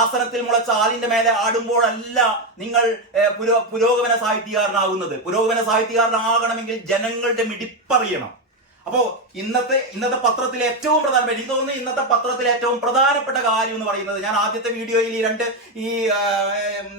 ആസനത്തിൽ മുളച്ച ആലിന്റെ മേലെ ആടുമ്പോഴല്ല നിങ്ങൾ പുരോഗമന സാഹിത്യകാരനാകുന്നത്. പുരോഗമന സാഹിത്യകാരനാകണമെങ്കിൽ ജനങ്ങളുടെ മിടിപ്പറിയണം. അപ്പോ ഇന്നത്തെ പത്രത്തിലെ ഏറ്റവും പ്രധാനപ്പെട്ട, എനിക്ക് തോന്നുന്നു ഇന്നത്തെ പത്രത്തിലെ ഏറ്റവും പ്രധാനപ്പെട്ട കാര്യം എന്ന് പറയുന്നത്, ഞാൻ ആദ്യത്തെ വീഡിയോയിൽ ഈ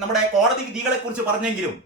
നമ്മുടെ കോടതി വിധികളെ കുറിച്ച് പറഞ്ഞെങ്കിലും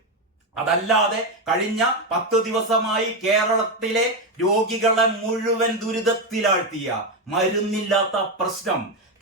അതല്ലാതെ കഴിഞ്ഞ 10 ദിവസമായി കേരളത്തിലെ രോഗികളെ മുഴുവൻ ദുരിതത്തിലാഴ്ത്തിയ മരുന്നില്ലാത്ത പ്രശ്നം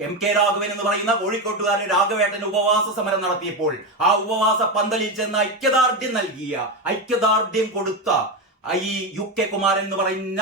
MK രാഘവൻ എന്ന് പറയുന്ന കോഴിക്കോട്ടുകാരൻ രാഘവേട്ടൻ ഉപവാസ സമരം നടത്തിയപ്പോൾ ആ ഉപവാസ പന്തലിൽ ചെന്ന് ഐക്യദാർഢ്യം കൊടുത്ത ഈ UK കുമാരൻ എന്ന് പറയുന്ന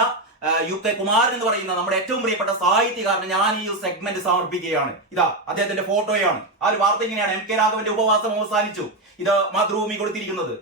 നമ്മുടെ ഏറ്റവും പ്രിയപ്പെട്ട സാഹിത്യകാരന് ഞാൻ ഈ സെഗ്മെന്റ് സമർപ്പിക്കുകയാണ്. ഇതാ അദ്ദേഹത്തിന്റെ ഫോട്ടോയാണ്. ആ ഒരു വാർത്ത ഇങ്ങനെയാണ്: MK രാഘവന്റെ ഉപവാസം അവസാനിച്ചു. ഇത് മാതൃഭൂമി കൊടുത്തിരിക്കുന്നത്.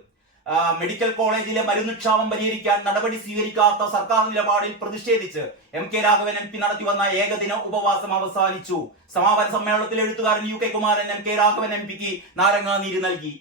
മെഡിക്കൽ കോളേജിലെ മരുന്നുക്ഷാമം പരിഹരിക്കാൻ നടപടി സ്വീകരിക്കാത്ത സർക്കാർ നിലപാടിൽ പ്രതിഷേധിച്ച് MK രാഘവൻ MP നടത്തി വന്ന ഏകദിന ഉപവാസം അവസാനിച്ചു. സമാപന സമ്മേളനത്തിൽ എഴുത്തുകാരൻ UK Kumaran MK Raghavan MP നാരങ്ങാനീര് നൽകി.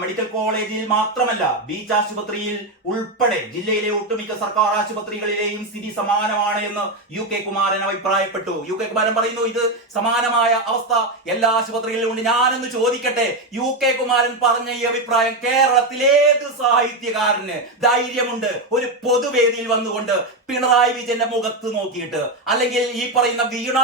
മെഡിക്കൽ കോളേജിൽ മാത്രമല്ല ബീച്ച് ആശുപത്രിയിൽ ഉൾപ്പെടെ ജില്ലയിലെ ഒട്ടുമിക്ക സർക്കാർ ആശുപത്രികളിലെയും സ്ഥിതി സമാനമാണ് എന്ന് UK കുമാരൻ അഭിപ്രായപ്പെട്ടു. UK കുമാരൻ പറയുന്നു, ഇത് സമാനമായ അവസ്ഥ എല്ലാ ആശുപത്രികളിലും ഉണ്ട്. ഞാനൊന്ന് ചോദിക്കട്ടെ, UK കുമാരൻ പറഞ്ഞ ഈ അഭിപ്രായം കേരളത്തിലേത് സാഹിത്യകാരന് ധൈര്യമുണ്ട് ഒരു പൊതുവേദിയിൽ വന്നുകൊണ്ട് പിണറായി വിജയന്റെ മുഖത്ത് നോക്കിയിട്ട്, അല്ലെങ്കിൽ ഈ പറയുന്ന വീണ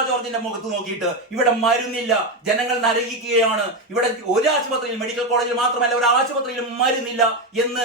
ജോർജിന്റെ മുഖത്ത് നോക്കിയിട്ട് ഇവിടെ മരുന്നില്ല, ജനങ്ങൾ നരകിക്കുകയാണ്, ഇവിടെ ഒരു ആശുപത്രിയിൽ മെഡിക്കൽ കോളേജിൽ മാത്രമല്ല ഒരു ആശുപത്രിയിലും മരുന്നില്ല എന്ന്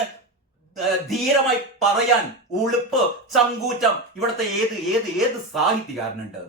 ധീരമായി പറയാൻ ഉളുപ്പ്, ചങ്കൂറ്റം ഇവിടുത്തെ ഏത് സാഹിത്യകാരനുണ്ട്?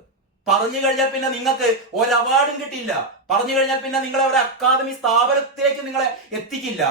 പറഞ്ഞു കഴിഞ്ഞാൽ പിന്നെ നിങ്ങൾക്ക് ഒരു അവാർഡും കിട്ടില്ല. പറഞ്ഞു കഴിഞ്ഞാൽ പിന്നെ നിങ്ങളെ ഒരു അക്കാദമി സ്ഥാപനത്തിലേക്ക് നിങ്ങളെ എത്തിക്കില്ല.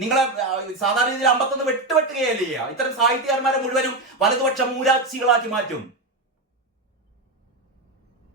നിങ്ങളെ സാധാരണ രീതിയിൽ 51 വെട്ടുകയല്ലേ ചെയ്യുക. ഇത്തരം സാഹിത്യകാരന്മാരെ മുഴുവനും വലതുപക്ഷ മൂരാക്ഷികളാക്കി മാറ്റും.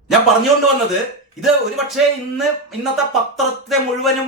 ഞാൻ പറഞ്ഞുകൊണ്ട് വന്നത്, ഇത് ഒരുപക്ഷെ ഇന്നത്തെ പത്രത്തെ മുഴുവനും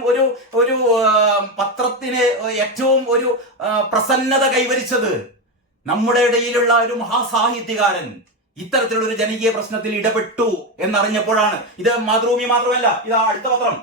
ഒരു പത്രത്തിന് ഏറ്റവും ഒരു പ്രസന്നത കൈവരിച്ചത് നമ്മുടെ ഇടയിലുള്ള ഒരു മഹാസാഹിത്യകാരൻ ഇത്തരത്തിലുള്ള ഒരു ജനകീയ പ്രശ്നത്തിൽ ഇടപെട്ടു എന്നറിഞ്ഞപ്പോഴാണ്. ഇത് മാതൃഭൂമി മാത്രമല്ല, ഇത് അടുത്ത പത്രം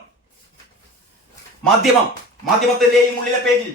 മാധ്യമത്തിന്റെയും ഉള്ളിലെ പേജിൽ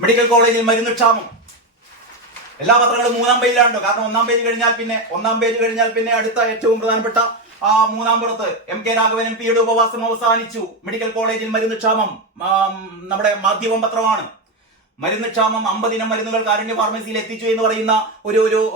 മെഡിക്കൽ കോളേജിൽ മരുന്നുക്ഷാമം. എല്ലാ പത്രങ്ങളും 3-ാം പേജിലാണല്ലോ. കാരണം 1-ാം പേജ് കഴിഞ്ഞാൽ പിന്നെ അടുത്ത ഏറ്റവും പ്രധാനപ്പെട്ട ആ 3-ാം പുറത്ത് MK രാഘവൻ MP ഉപവാസം അവസാനിച്ചു. മെഡിക്കൽ കോളേജിൽ മരുന്നുക്ഷാമം. നമ്മുടെ മാധ്യമം പത്രമാണ്. മരുന്നുക്ഷാമം 50 ഇനം മരുന്നുകൾ കാരുണ്യ ഫാർമസിയിൽ എത്തിച്ചു എന്ന് പറയുന്ന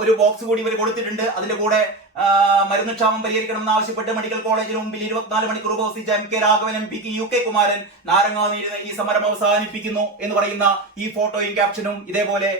ഒരു ബോക്സ് കൂടി ഇവർ കൊടുത്തിട്ടുണ്ട്. അതിന്റെ കൂടെ മരുന്നുക്ഷാമം പരിഹരിക്കണമെന്ന് ആവശ്യപ്പെട്ട് മെഡിക്കൽ കോളേജിന് മുമ്പിൽ 24 മണിക്കൂർ ഉപവസിച്ച MK Raghavan MP UK Kumaran നാരങ്ങാനീര് നൽകി സമരം അവസാനിപ്പിക്കുന്നു എന്ന് പറയുന്ന ഈ ഫോട്ടോയും ക്യാപ്ഷനും ഇതേപോലെ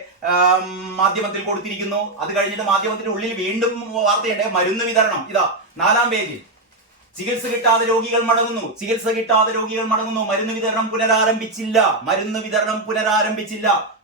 മാധ്യമത്തിൽ കൊടുത്തിരിക്കുന്നു. അത് കഴിഞ്ഞിട്ട് മാധ്യമത്തിന്റെ ഉള്ളിൽ വീണ്ടും വാർത്തയുണ്ട്, മരുന്ന് വിതരണം. ഇതാ 4-ാം പേജിൽ ചികിത്സ കിട്ടാതെ രോഗികൾ മടങ്ങുന്നു. മരുന്ന് വിതരണം പുനരാരംഭിച്ചില്ല.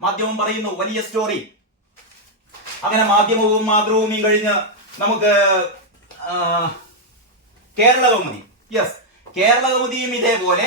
മാധ്യമം പറയുന്നു, വലിയ സ്റ്റോറി. അങ്ങനെ മാധ്യമവും മാതൃഭൂമിയും കഴിഞ്ഞ് നമുക്ക് കേരളകൗമുദി. കേരളകൗമുദിയും ഇതേപോലെ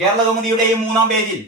കേരളകൗമുദിയുടെയും 3-ാം പേജിൽ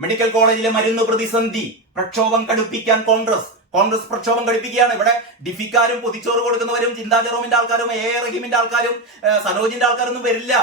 മെഡിക്കൽ കോളേജിലെ മരുന്ന് പ്രതിസന്ധി, പ്രക്ഷോഭം കടുപ്പിക്കാൻ കോൺഗ്രസ് പ്രക്ഷോഭം ഘടിപ്പിക്കുകയാണ്. ഇവിടെ ഡിഫിക്കാരും പൊതിച്ചോറ് കൊടുക്കുന്നവരും ചിന്താ ജെറോമിന്റെ ആൾക്കാരും റഹീമിന്റെ ആൾക്കാരും സനോജിന്റെ ആൾക്കാരൊന്നും വരില്ല.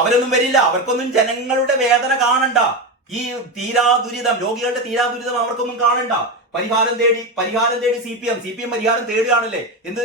അവരൊന്നും വരില്ല. അവർക്കൊന്നും ജനങ്ങളുടെ വേദന കാണണ്ട. ഈ രോഗികളുടെ തീരാദുരിതം അവർക്കൊന്നും കാണണ്ട. പരിഹാരം തേടി CPM പരിഹാരം തേടുകയാണല്ലേ. എന്ത്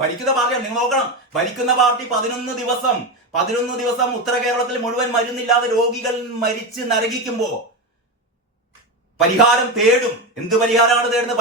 ഭരിക്കുന്ന പാർട്ടിയാണ്. നിങ്ങൾ നോക്കണം, ഭരിക്കുന്ന പാർട്ടി 11 ദിവസം ഉത്തര കേരളത്തിൽ മുഴുവൻ മരുന്നില്ലാതെ രോഗികൾ മരിച്ച് നരകിക്കുമ്പോ പരിഹാരം തേടും. എന്ത് പരിഹാരമാണ് തേടുന്നത്?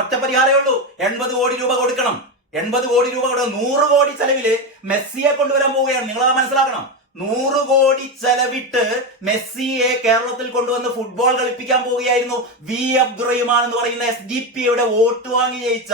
ഒറ്റ പരിഹാരമേ ഉള്ളൂ. 80 കോടി രൂപ കൊടുക്കണം. 100 കോടി ചെലവില് മെസ്സിയെ കൊണ്ടുവരാൻ പോവുകയാണ്. നിങ്ങളത് മനസ്സിലാക്കണം. 100 കോടി ചെലവിട്ട് മെസ്സിയെ കേരളത്തിൽ കൊണ്ടുവന്ന് ഫുട്ബോൾ കളിപ്പിക്കാൻ പോവുകയായിരുന്നു വി അബ്ദുറഹിമാൻ എന്ന് പറയുന്ന SDP വോട്ട് വാങ്ങി ജയിച്ച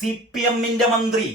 CPMന്റെ മന്ത്രി.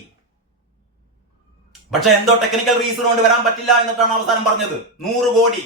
പക്ഷെ എന്തോ ടെക്നിക്കൽ റീസൺ കൊണ്ട് വരാൻ പറ്റില്ല എന്നിട്ടാണ് അവസാനം പറഞ്ഞത് 100 കോടി.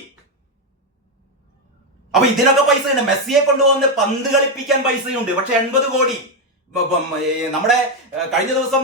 അപ്പൊ ഇതിനൊക്കെ പൈസയുണ്ട്. മെസ്സിയെ കൊണ്ടുവന്ന് പന്ത് കളിപ്പിക്കാൻ പൈസയുണ്ട്. പക്ഷെ 80 കോടി. നമ്മുടെ കഴിഞ്ഞ ദിവസം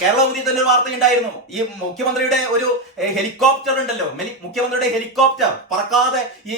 കേരളകൗമുദിയിൽ തന്നെ ഒരു വാർത്തയുണ്ടായിരുന്നു. ഈ മുഖ്യമന്ത്രിയുടെ ഒരു ഹെലികോപ്റ്റർ ഉണ്ടല്ലോ, മുഖ്യമന്ത്രിയുടെ ഹെലികോപ്റ്റർ പറക്കാതെ ഈ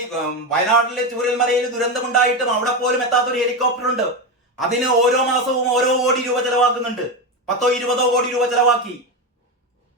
വയനാട്ടിലെ ചൂരൽമലയിൽ ദുരന്തമുണ്ടായിട്ടും അവിടെ പോലും എത്താത്തൊരു ഹെലികോപ്റ്റർ ഉണ്ട്. അതിന് ഓരോ മാസവും ഓരോ കോടി രൂപ ചെലവാക്കുന്നുണ്ട്. 10-20 കോടി രൂപ ചെലവാക്കി.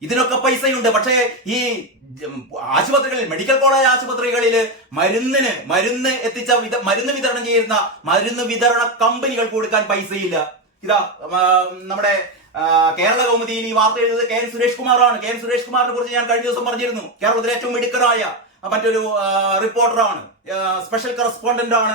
ഇതിനൊക്കെ പൈസയുണ്ട്. പക്ഷേ ഈ ആശുപത്രികളിൽ, മെഡിക്കൽ കോളേജ് ആശുപത്രികളിൽ മരുന്ന് എത്തിച്ച മരുന്ന് വിതരണം ചെയ്യുന്ന മരുന്ന് വിതരണ കമ്പനികൾക്ക് കൊടുക്കാൻ പൈസയില്ല. ഇതാ നമ്മുടെ കേരളകൗമുദിയിൽ ഈ വാർത്ത എഴുതുന്നത് KN സുരേഷ് കുമാറാണ്. KN സുരേഷ് കുമാറിനെ കുറിച്ച് ഞാൻ കഴിഞ്ഞ ദിവസം പറഞ്ഞിരുന്നു. കേരളത്തിലെ ഏറ്റവും മിടുക്കരായ മറ്റൊരു റിപ്പോർട്ടറാണ്, സ്പെഷ്യൽ കറസ്പോണ്ടന്റ് ആണ്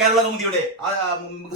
കേരളകൗമുദിയുടെ.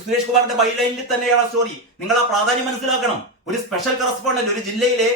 സുരേഷ് കുമാറിന്റെ ബൈലൈനിൽ തന്നെയാണ് സ്റ്റോറി. നിങ്ങൾ ആ പ്രാധാന്യം മനസ്സിലാക്കണം. ഒരു സ്പെഷ്യൽ കറസ്പോണ്ടന്റ്, ഒരു ജില്ലയിലെ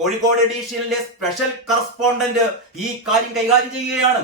കോഴിക്കോട് എഡീഷനിലെ സ്പെഷ്യൽ കറസ്പോണ്ടന്റ് ഈ കാര്യം കൈകാര്യം ചെയ്യുകയാണ്.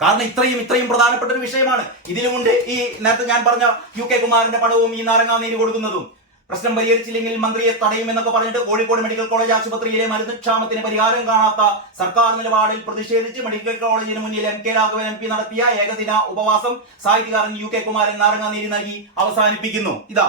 കാരണം ഇത്രയും പ്രധാനപ്പെട്ട ഒരു വിഷയമാണ്. ഇതിലുമുണ്ട് ഈ നേരത്തെ ഞാൻ പറഞ്ഞ UK കുമാരന്റെ പടവും ഈ നാരങ്ങാനീര് കൊടുക്കുന്നതും. പ്രശ്നം പരിഹരിച്ചില്ലെങ്കിൽ മന്ത്രിയെ തടയുമെന്നൊക്കെ പറഞ്ഞിട്ട് കോഴിക്കോട് മെഡിക്കൽ കോളേജ് ആശുപത്രിയിലെ മരുന്നുക്ഷാമത്തിന് പരിഹാരം കാണാത്ത സർക്കാർ നിലപാടിൽ പ്രതിഷേധിച്ച് മെഡിക്കൽ കോളേജിന് മുന്നിൽ MK രാഘവൻ MP നടത്തിയ ഏകദിന ഉപവാസം സാഹിത്യകാരൻ UK കുമാരൻ നാരങ്ങാനീര് നൽകി അവസാനിപ്പിക്കുന്നു. ഇതാ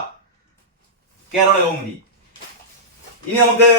കേരളകൗമുദി. ഇനി നമുക്ക്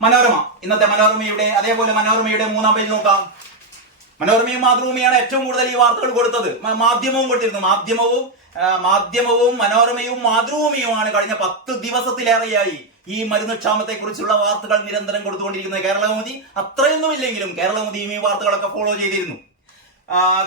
മനോരമ, ഇന്നത്തെ മനോരമയുടെ, അതേപോലെ മനോരമയുടെ 3-ാം പേജ് നോക്കാം. മനോരമയും മാതൃഭൂമിയാണ് ഏറ്റവും കൂടുതൽ ഈ വാർത്തകൾ കൊടുത്തത്. മാധ്യമവും കൊടുത്തിരുന്നു. മാധ്യമവും മനോരമയും മാതൃഭൂമിയുമാണ് കഴിഞ്ഞ 10 ദിവസത്തിലേറെയായി ഈ മരുന്ന് ക്ഷാമത്തെ കുറിച്ചുള്ള വാർത്തകൾ നിരന്തരം കൊടുത്തുകൊണ്ടിരിക്കുന്നത്. കേരളകൗമുദി അത്രയൊന്നുമില്ലെങ്കിലും കേരളകൗമുദിയും ഈ വാർത്തകളൊക്കെ ഫോളോ ചെയ്തിരുന്നു.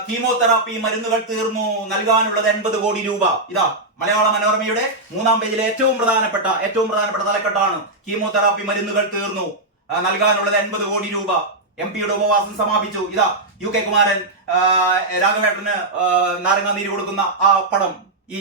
കീമോതെറാപ്പി മരുന്നുകൾ തീർന്നു, നൽകാനുള്ളത് 80 കോടി രൂപ. ഇതാ മലയാള മനോരമയുടെ 3-ാം പേജിലെ ഏറ്റവും പ്രധാനപ്പെട്ട തലക്കെട്ടാണ് കീമോതെറാപ്പി മരുന്നുകൾ തീർന്നു, നൽകാനുള്ളത് 80 കോടി രൂപ. MP-യുടെ ഉപവാസം സമാപിച്ചു. ഇതാ UK കുമാരൻ രാഘവേട്ടന് നാരങ്ങാനീര് കൊടുക്കുന്ന ആ പടം ഈ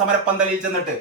സമരപ്പന്തലിൽ ചെന്നിട്ട്.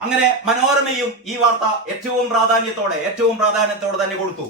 അങ്ങനെ മനോരമയും ഈ വാർത്ത ഏറ്റവും പ്രാധാന്യത്തോടെ തന്നെ കൊടുത്തു.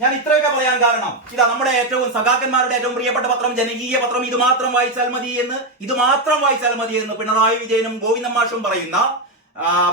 ഞാൻ ഇത്രയൊക്കെ പറയാൻ കാരണം ഇതാ നമ്മുടെ സഖാക്കന്മാരുടെ ഏറ്റവും പ്രിയപ്പെട്ട പത്രം, ജനകീയ പത്രം, ഇത് മാത്രം വായിച്ചാൽ മതി എന്ന് പിണറായി വിജയനും ഗോവിന്ദൻ മാഷും പറയുന്ന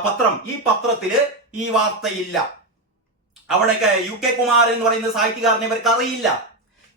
പത്രം. ഈ പത്രത്തില് ഈ വാർത്തയില്ല. അവിടെയൊക്കെ UK കുമാരൻ എന്ന് പറയുന്ന സാഹിത്യകാരനെ ഇവർക്ക് അറിയില്ല.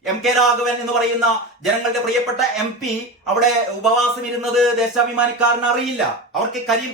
MK രാഘവൻ എന്ന് പറയുന്ന ജനങ്ങളുടെ പ്രിയപ്പെട്ട MP അവിടെ ഉപവാസം ഇരുന്നത് ദേശാഭിമാനിക്കാരന് അറിയില്ല. അവർക്ക് കരീം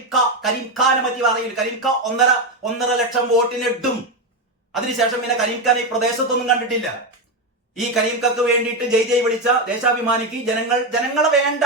ഖാനെ പറ്റി അറിയില്ല. കരീം ഖാൻ 1.5 ലക്ഷം വോട്ടിന് ഇടും. അതിനുശേഷം പിന്നെ കരീം ഖാൻ ഈ പ്രദേശത്തൊന്നും കണ്ടിട്ടില്ല. ഈ കരീം ഖാക്ക് വേണ്ടിയിട്ട് ജയ് വിളിച്ച ദേശാഭിമാനിക്ക് ജനങ്ങളെ വേണ്ട,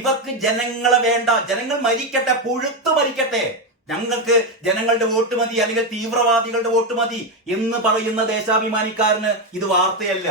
ഇവർക്ക് ജനങ്ങളെ വേണ്ട. ജനങ്ങൾ മരിക്കട്ടെ, പുഴുത്തു മരിക്കട്ടെ, ഞങ്ങൾക്ക് ജനങ്ങളുടെ വോട്ട് മതി, അല്ലെങ്കിൽ തീവ്രവാദികളുടെ വോട്ട് മതി എന്ന് പറയുന്ന ദേശാഭിമാനിക്കാരന് ഇത് വാർത്തയല്ല.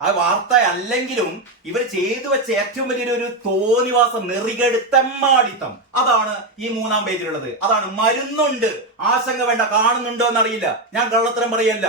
ആ വാർത്ത അല്ലെങ്കിലും ഇവർ ചെയ്തു വെച്ച ഏറ്റവും വലിയൊരു തോന്നിവാസം, നെറികെടുത്തമ്മാടിത്തം, അതാണ് ഈ 3-ാം പേജിലുള്ളത്. അതാണ് മരുന്നുണ്ട്, ആശങ്ക വേണ്ട. കാണുന്നുണ്ടോ എന്നറിയില്ല, ഞാൻ കള്ളത്തരം പറയല്ല.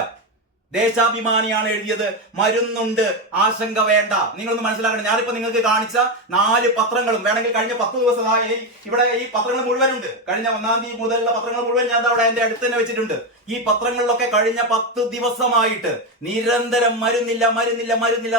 ദേശാഭിമാനിയാണ് എഴുതിയത്. മരുന്നുണ്ട്, ആശങ്ക വേണ്ട. നിങ്ങളൊന്ന് മനസ്സിലാക്കണം. ഞാനിപ്പോ നിങ്ങൾക്ക് കാണിച്ച 4 പത്രങ്ങളും വേണമെങ്കിൽ കഴിഞ്ഞ 10 ദിവസമായി ഇവിടെ ഈ പത്രങ്ങൾ മുഴുവനുണ്ട്. കഴിഞ്ഞ 1-ാം തീയതി മുതലുള്ള പത്രങ്ങൾ മുഴുവൻ ഞാൻ അവിടെ എന്റെ അടുത്ത് തന്നെ വെച്ചിട്ടുണ്ട്. ഈ പത്രങ്ങളിലൊക്കെ കഴിഞ്ഞ 10 ദിവസമായിട്ട് നിരന്തരം മരുന്നില്ല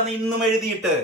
എന്ന് ഇന്നും എഴുതിയിട്ട്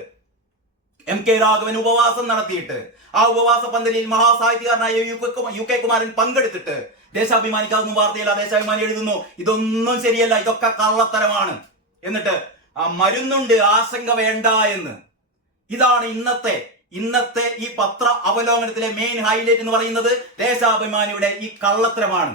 MK രാഘവൻ ഉപവാസം നടത്തിയിട്ട് ആ ഉപവാസ പന്തലിൽ മഹാസാഹിത്യകാരനായ UK കുമാരൻ പങ്കെടുത്തിട്ട് ദേശാഭിമാനിക്കാതൊന്നും വാർത്തയില്ല. ദേശാഭിമാനി എഴുതുന്നു ഇതൊന്നും ശരിയല്ല, ഇതൊക്കെ കള്ളത്തരമാണ്. എന്നിട്ട് മരുന്നുണ്ട്, ആശങ്ക വേണ്ട എന്ന്. ഇതാണ് ഇന്നത്തെ ഈ പത്ര അവലോകനത്തിലെ മെയിൻ ഹൈലൈറ്റ് എന്ന് പറയുന്നത്. ദേശാഭിമാനിയുടെ ഈ കള്ളത്തരമാണ്.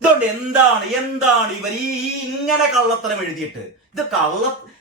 ഇതുകൊണ്ട് എന്താണ് ഇവർ ഇങ്ങനെ കള്ളത്തരം എഴുതിയിട്ട്? ഇത്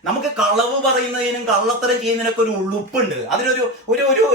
നമുക്ക് കളവ് പറയുന്നതിനും കള്ളത്തരം ചെയ്യുന്നതിനൊക്കെ ഒരു ഉളുപ്പുണ്ട്. അതിനൊരു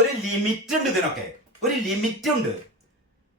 ഒരു ലിമിറ്റ് ഉണ്ട്. ഇതിനൊക്കെ ഒരു ലിമിറ്റ് ഉണ്ട്.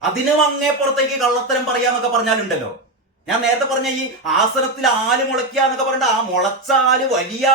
അതിനും അങ്ങേപ്പുറത്തേക്ക് കള്ളത്തരം പറയാന്നൊക്കെ പറഞ്ഞാലുണ്ടല്ലോ. ഞാൻ നേരത്തെ പറഞ്ഞ ഈ ആസനത്തിൽ ആല് മുളയ്ക്കുക എന്നൊക്കെ പറഞ്ഞിട്ട് ആ മുളച്ച ആല് വലിയ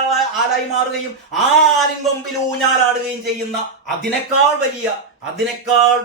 ആലായി മാറുകയും ആ ആലിൻ കൊമ്പിൽ ഊഞ്ഞാലാടുകയും ചെയ്യുന്ന അതിനേക്കാൾ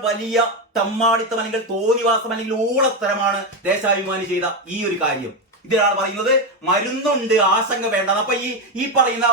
വലിയ തമ്മാടിത്തം അല്ലെങ്കിൽ തോന്നിവാസം അല്ലെങ്കിൽ ഊളത്തരമാണ് ദേശാഭിമാനി ചെയ്ത ഈ ഒരു കാര്യം. ഇതിലാണ് പറയുന്നത് മരുന്നുണ്ട്, ആശങ്ക വേണ്ട. അപ്പൊ ഈ പറയുന്ന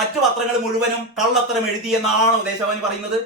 മറ്റു പത്രങ്ങൾ മുഴുവനും കള്ളത്തരം എഴുതി എന്നാണോ ദേശാഭിമാനി പറയുന്നത്?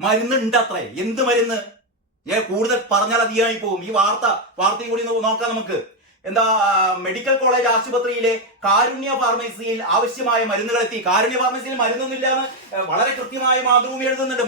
മരുന്നുണ്ട് അത്രേ. എന്ത് മരുന്ന്? ഞാൻ കൂടുതൽ പറഞ്ഞാൽ അധികമായി പോകും. ഈ വാർത്തയും കൂടി നോക്കാം നമുക്ക്. മെഡിക്കൽ കോളേജ് ആശുപത്രിയിലെ കാരുണ്യ ഫാർമസിയിൽ ആവശ്യമായ മരുന്നുകൾ എത്തി. കാരുണ്യ ഫാർമസിയിൽ മരുന്നൊന്നുമില്ല എന്ന് വളരെ കൃത്യമായി മാതൃഭൂമി എഴുതുന്നുണ്ട്.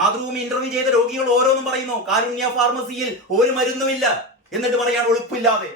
മാതൃഭൂമി ഇന്റർവ്യൂ ചെയ്ത രോഗികൾ ഓരോന്നും പറയുന്നു കാരുണ്യ ഫാർമസിയിൽ ഒരു മരുന്നുമില്ല. എന്നിട്ട് പറയാൻ എളുപ്പില്ലാതെ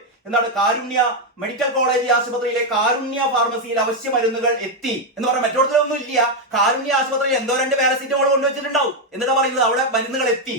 കാരുണ്യ മെഡിക്കൽ കോളേജ് ആശുപത്രിയിലെ കാരുണ്യ ഫാർമസിയിൽ അവശ്യ മരുന്നുകൾ എത്തി എന്ന് പറഞ്ഞാൽ മറ്റൊടത്തിലൊന്നും ഇല്ല. കാരുണ്യ ആശുപത്രിയിൽ എന്തോ 2 പാരസിറ്റമോൾ കൊണ്ടുവച്ചിട്ടുണ്ടാവും. എന്നിട്ട് പറയുന്നത് അവിടെ മരുന്നുകൾ എത്തി.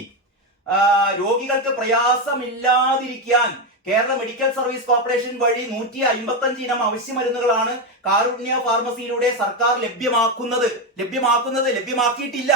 രോഗികൾക്ക് പ്രയാസമില്ലാതിരിക്കാൻ കേരള മെഡിക്കൽ സർവീസ് കോർപ്പറേഷൻ വഴി 155 ഇനം അവശ്യ മരുന്നുകളാണ് കാരുണ്യ ഫാർമസിയിലൂടെ സർക്കാർ ലഭ്യമാക്കിയിട്ടില്ല.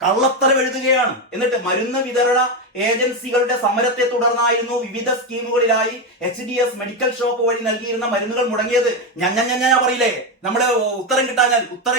കള്ളത്തരം എഴുതുകയാണ്. എന്നിട്ട് മരുന്ന് വിതരണ ഏജൻസികളുടെ സമരത്തെ തുടർന്നായിരുന്നു വിവിധ സ്കീമുകളിലായി HDS മെഡിക്കൽ ഷോപ്പ് വഴി നൽകിയിരുന്ന മരുന്നുകൾ മുടങ്ങിയത്. ഞാൻ പറയില്ലേ, നമ്മള് ഉത്തരം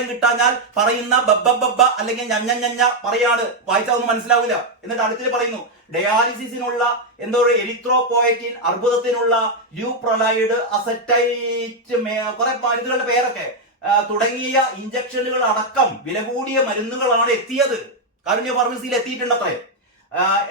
കിട്ടാഞ്ഞാൽ പറയുന്ന ബബ്ബ അല്ലെങ്കിൽ ഞഞ്ഞ പറയാണ്, വായിച്ചാൽ ഒന്നും മനസ്സിലാവില്ല. എന്നിട്ട് അടുത്തിൽ പറയുന്നു ഡയാലിസിസിനുള്ള എരിത്രോപോയറ്റിൻ, അർബുദത്തിനുള്ള ല്യൂപ്രൊലൈഡ്, അസറ്റൈറ്റ്, കുറെ മരുന്നുകളുടെ പേരൊക്കെ തുടങ്ങിയ ഇഞ്ചക്ഷനുകൾ അടക്കം വില കൂടിയ മരുന്നുകളാണ് എത്തിയത്. കാരുണ്യ ഫാർമസിയിൽ എത്തിയിട്ടുണ്ടത്രേ.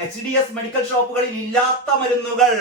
HDS മെഡിക്കൽ ഷോപ്പുകളിൽ ഇല്ലാത്ത മരുന്നുകൾ,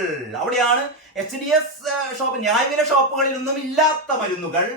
അവിടെയാണ് HDS ഷോപ്പ്, ന്യായവില ഷോപ്പുകളിൽ നിന്നും ഇല്ലാത്ത മരുന്നുകൾ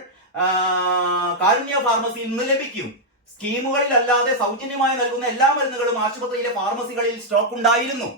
കാരുണ്യ ഫാർമസിയിൽ നിന്ന് ലഭിക്കും. സ്കീമുകളിൽ അല്ലാതെ സൗജന്യമായി നൽകുന്ന എല്ലാ മരുന്നുകളും ആശുപത്രിയിലെ ഫാർമസികളിൽ സ്റ്റോക്ക് ഉണ്ടായിരുന്നു.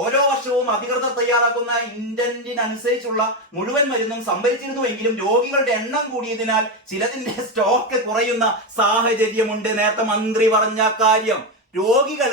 ഓരോ വർഷവും അധികൃതർ തയ്യാറാക്കുന്ന ഇന്റന്റിനനുസരിച്ചുള്ള മുഴുവൻ മരുന്നും സംഭരിച്ചിരുന്നുവെങ്കിലും രോഗികളുടെ എണ്ണം കൂടിയതിനാൽ ചിലതിന്റെ സ്റ്റോക്ക് കുറയുന്ന സാഹചര്യമുണ്ട്. നേരത്തെ മന്ത്രി പറഞ്ഞ കാര്യം, രോഗികൾ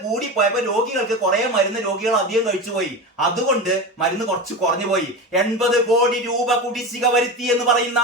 കൂടിപ്പോയപ്പോ രോഗികൾക്ക് കുറെ മരുന്ന് രോഗികൾ അധികം കഴിച്ചുപോയി. അതുകൊണ്ട് മരുന്ന് കുറച്ച് കുറഞ്ഞു പോയി. 80 കോടി രൂപ കുടിശ്ശിക വരുത്തി എന്ന് പറയുന്ന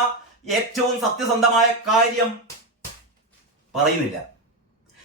ഏറ്റവും സത്യസന്ധമായ കാര്യം പറയുന്നില്ല.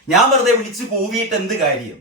ഞാൻ വെറുതെ വിളിച്ചു കൂവിയിട്ട് എന്ത് കാര്യം?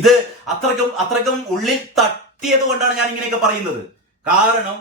ഇത് അത്രക്കും ഉള്ളിൽ തട്ടിയത് കൊണ്ടാണ് ഞാൻ ഇങ്ങനെയൊക്കെ പറയുന്നത്. കാരണം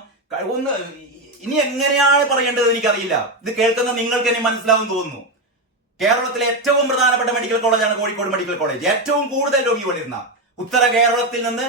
ഇനി എങ്ങനെയാണ് പറയേണ്ടത് എനിക്കറിയില്ല. ഇത് കേൾക്കുന്ന നിങ്ങൾക്ക് ഇനി മനസ്സിലാവും തോന്നുന്നു. കേരളത്തിലെ ഏറ്റവും പ്രധാനപ്പെട്ട മെഡിക്കൽ കോളേജാണ് കോഴിക്കോട് മെഡിക്കൽ കോളേജ്. ഏറ്റവും കൂടുതൽ രോഗി വരുന്ന ഉത്തര കേരളത്തിൽ നിന്ന്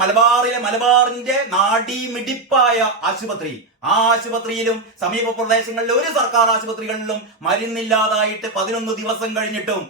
മലബാറിന്റെ നാഡീമിടിപ്പായ ആശുപത്രി. ആ ആശുപത്രിയിലും സമീപ പ്രദേശങ്ങളിലെ ഒരു സർക്കാർ ആശുപത്രികളിലും മരുന്നില്ലാതായിട്ട് 11 ദിവസം കഴിഞ്ഞിട്ടും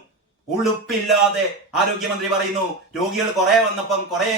ഉളുപ്പില്ലാതെ ആരോഗ്യമന്ത്രി പറയുന്നു രോഗികൾ കുറെ വന്നപ്പം കുറെ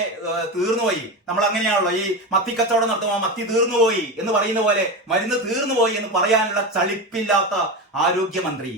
തീർന്നുപോയി. നമ്മൾ അങ്ങനെയാണല്ലോ, ഈ മത്തി കച്ചവടം നടത്തുമ്പോൾ മത്തി തീർന്നുപോയി എന്ന് പറയുന്ന പോലെ മരുന്ന് തീർന്നുപോയി എന്ന് പറയാനുള്ള ചളിപ്പില്ലാത്ത ആരോഗ്യമന്ത്രി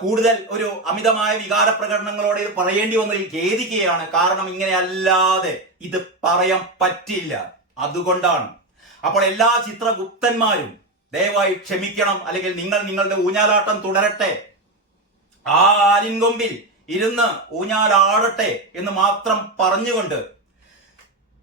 കൂടുതൽ ഒരു അമിതമായ വികാര പ്രകടനങ്ങളോടെ ഇത് പറയേണ്ടി വന്നതിൽ ഖേദിക്കുകയാണ്. കാരണം ഇങ്ങനെ അല്ലാതെ ഇത് പറയാൻ പറ്റില്ല. അതുകൊണ്ടാണ്. അപ്പോൾ എല്ലാ ചിത്രഗുപ്തന്മാരും ദയവായി ക്ഷമിക്കണം, അല്ലെങ്കിൽ നിങ്ങളുടെ ഊഞ്ഞാലാട്ടം തുടരട്ടെ, ആ ആലിൻകൊമ്പിൽ ഇരുന്ന് ഊഞ്ഞാലാടട്ടെ എന്ന് മാത്രം പറഞ്ഞുകൊണ്ട്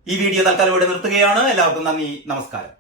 ഈ വീഡിയോ തൽക്കാലം ഇവിടെ നിർത്തുകയാണ്. എല്ലാവർക്കും നന്ദി, നമസ്കാരം.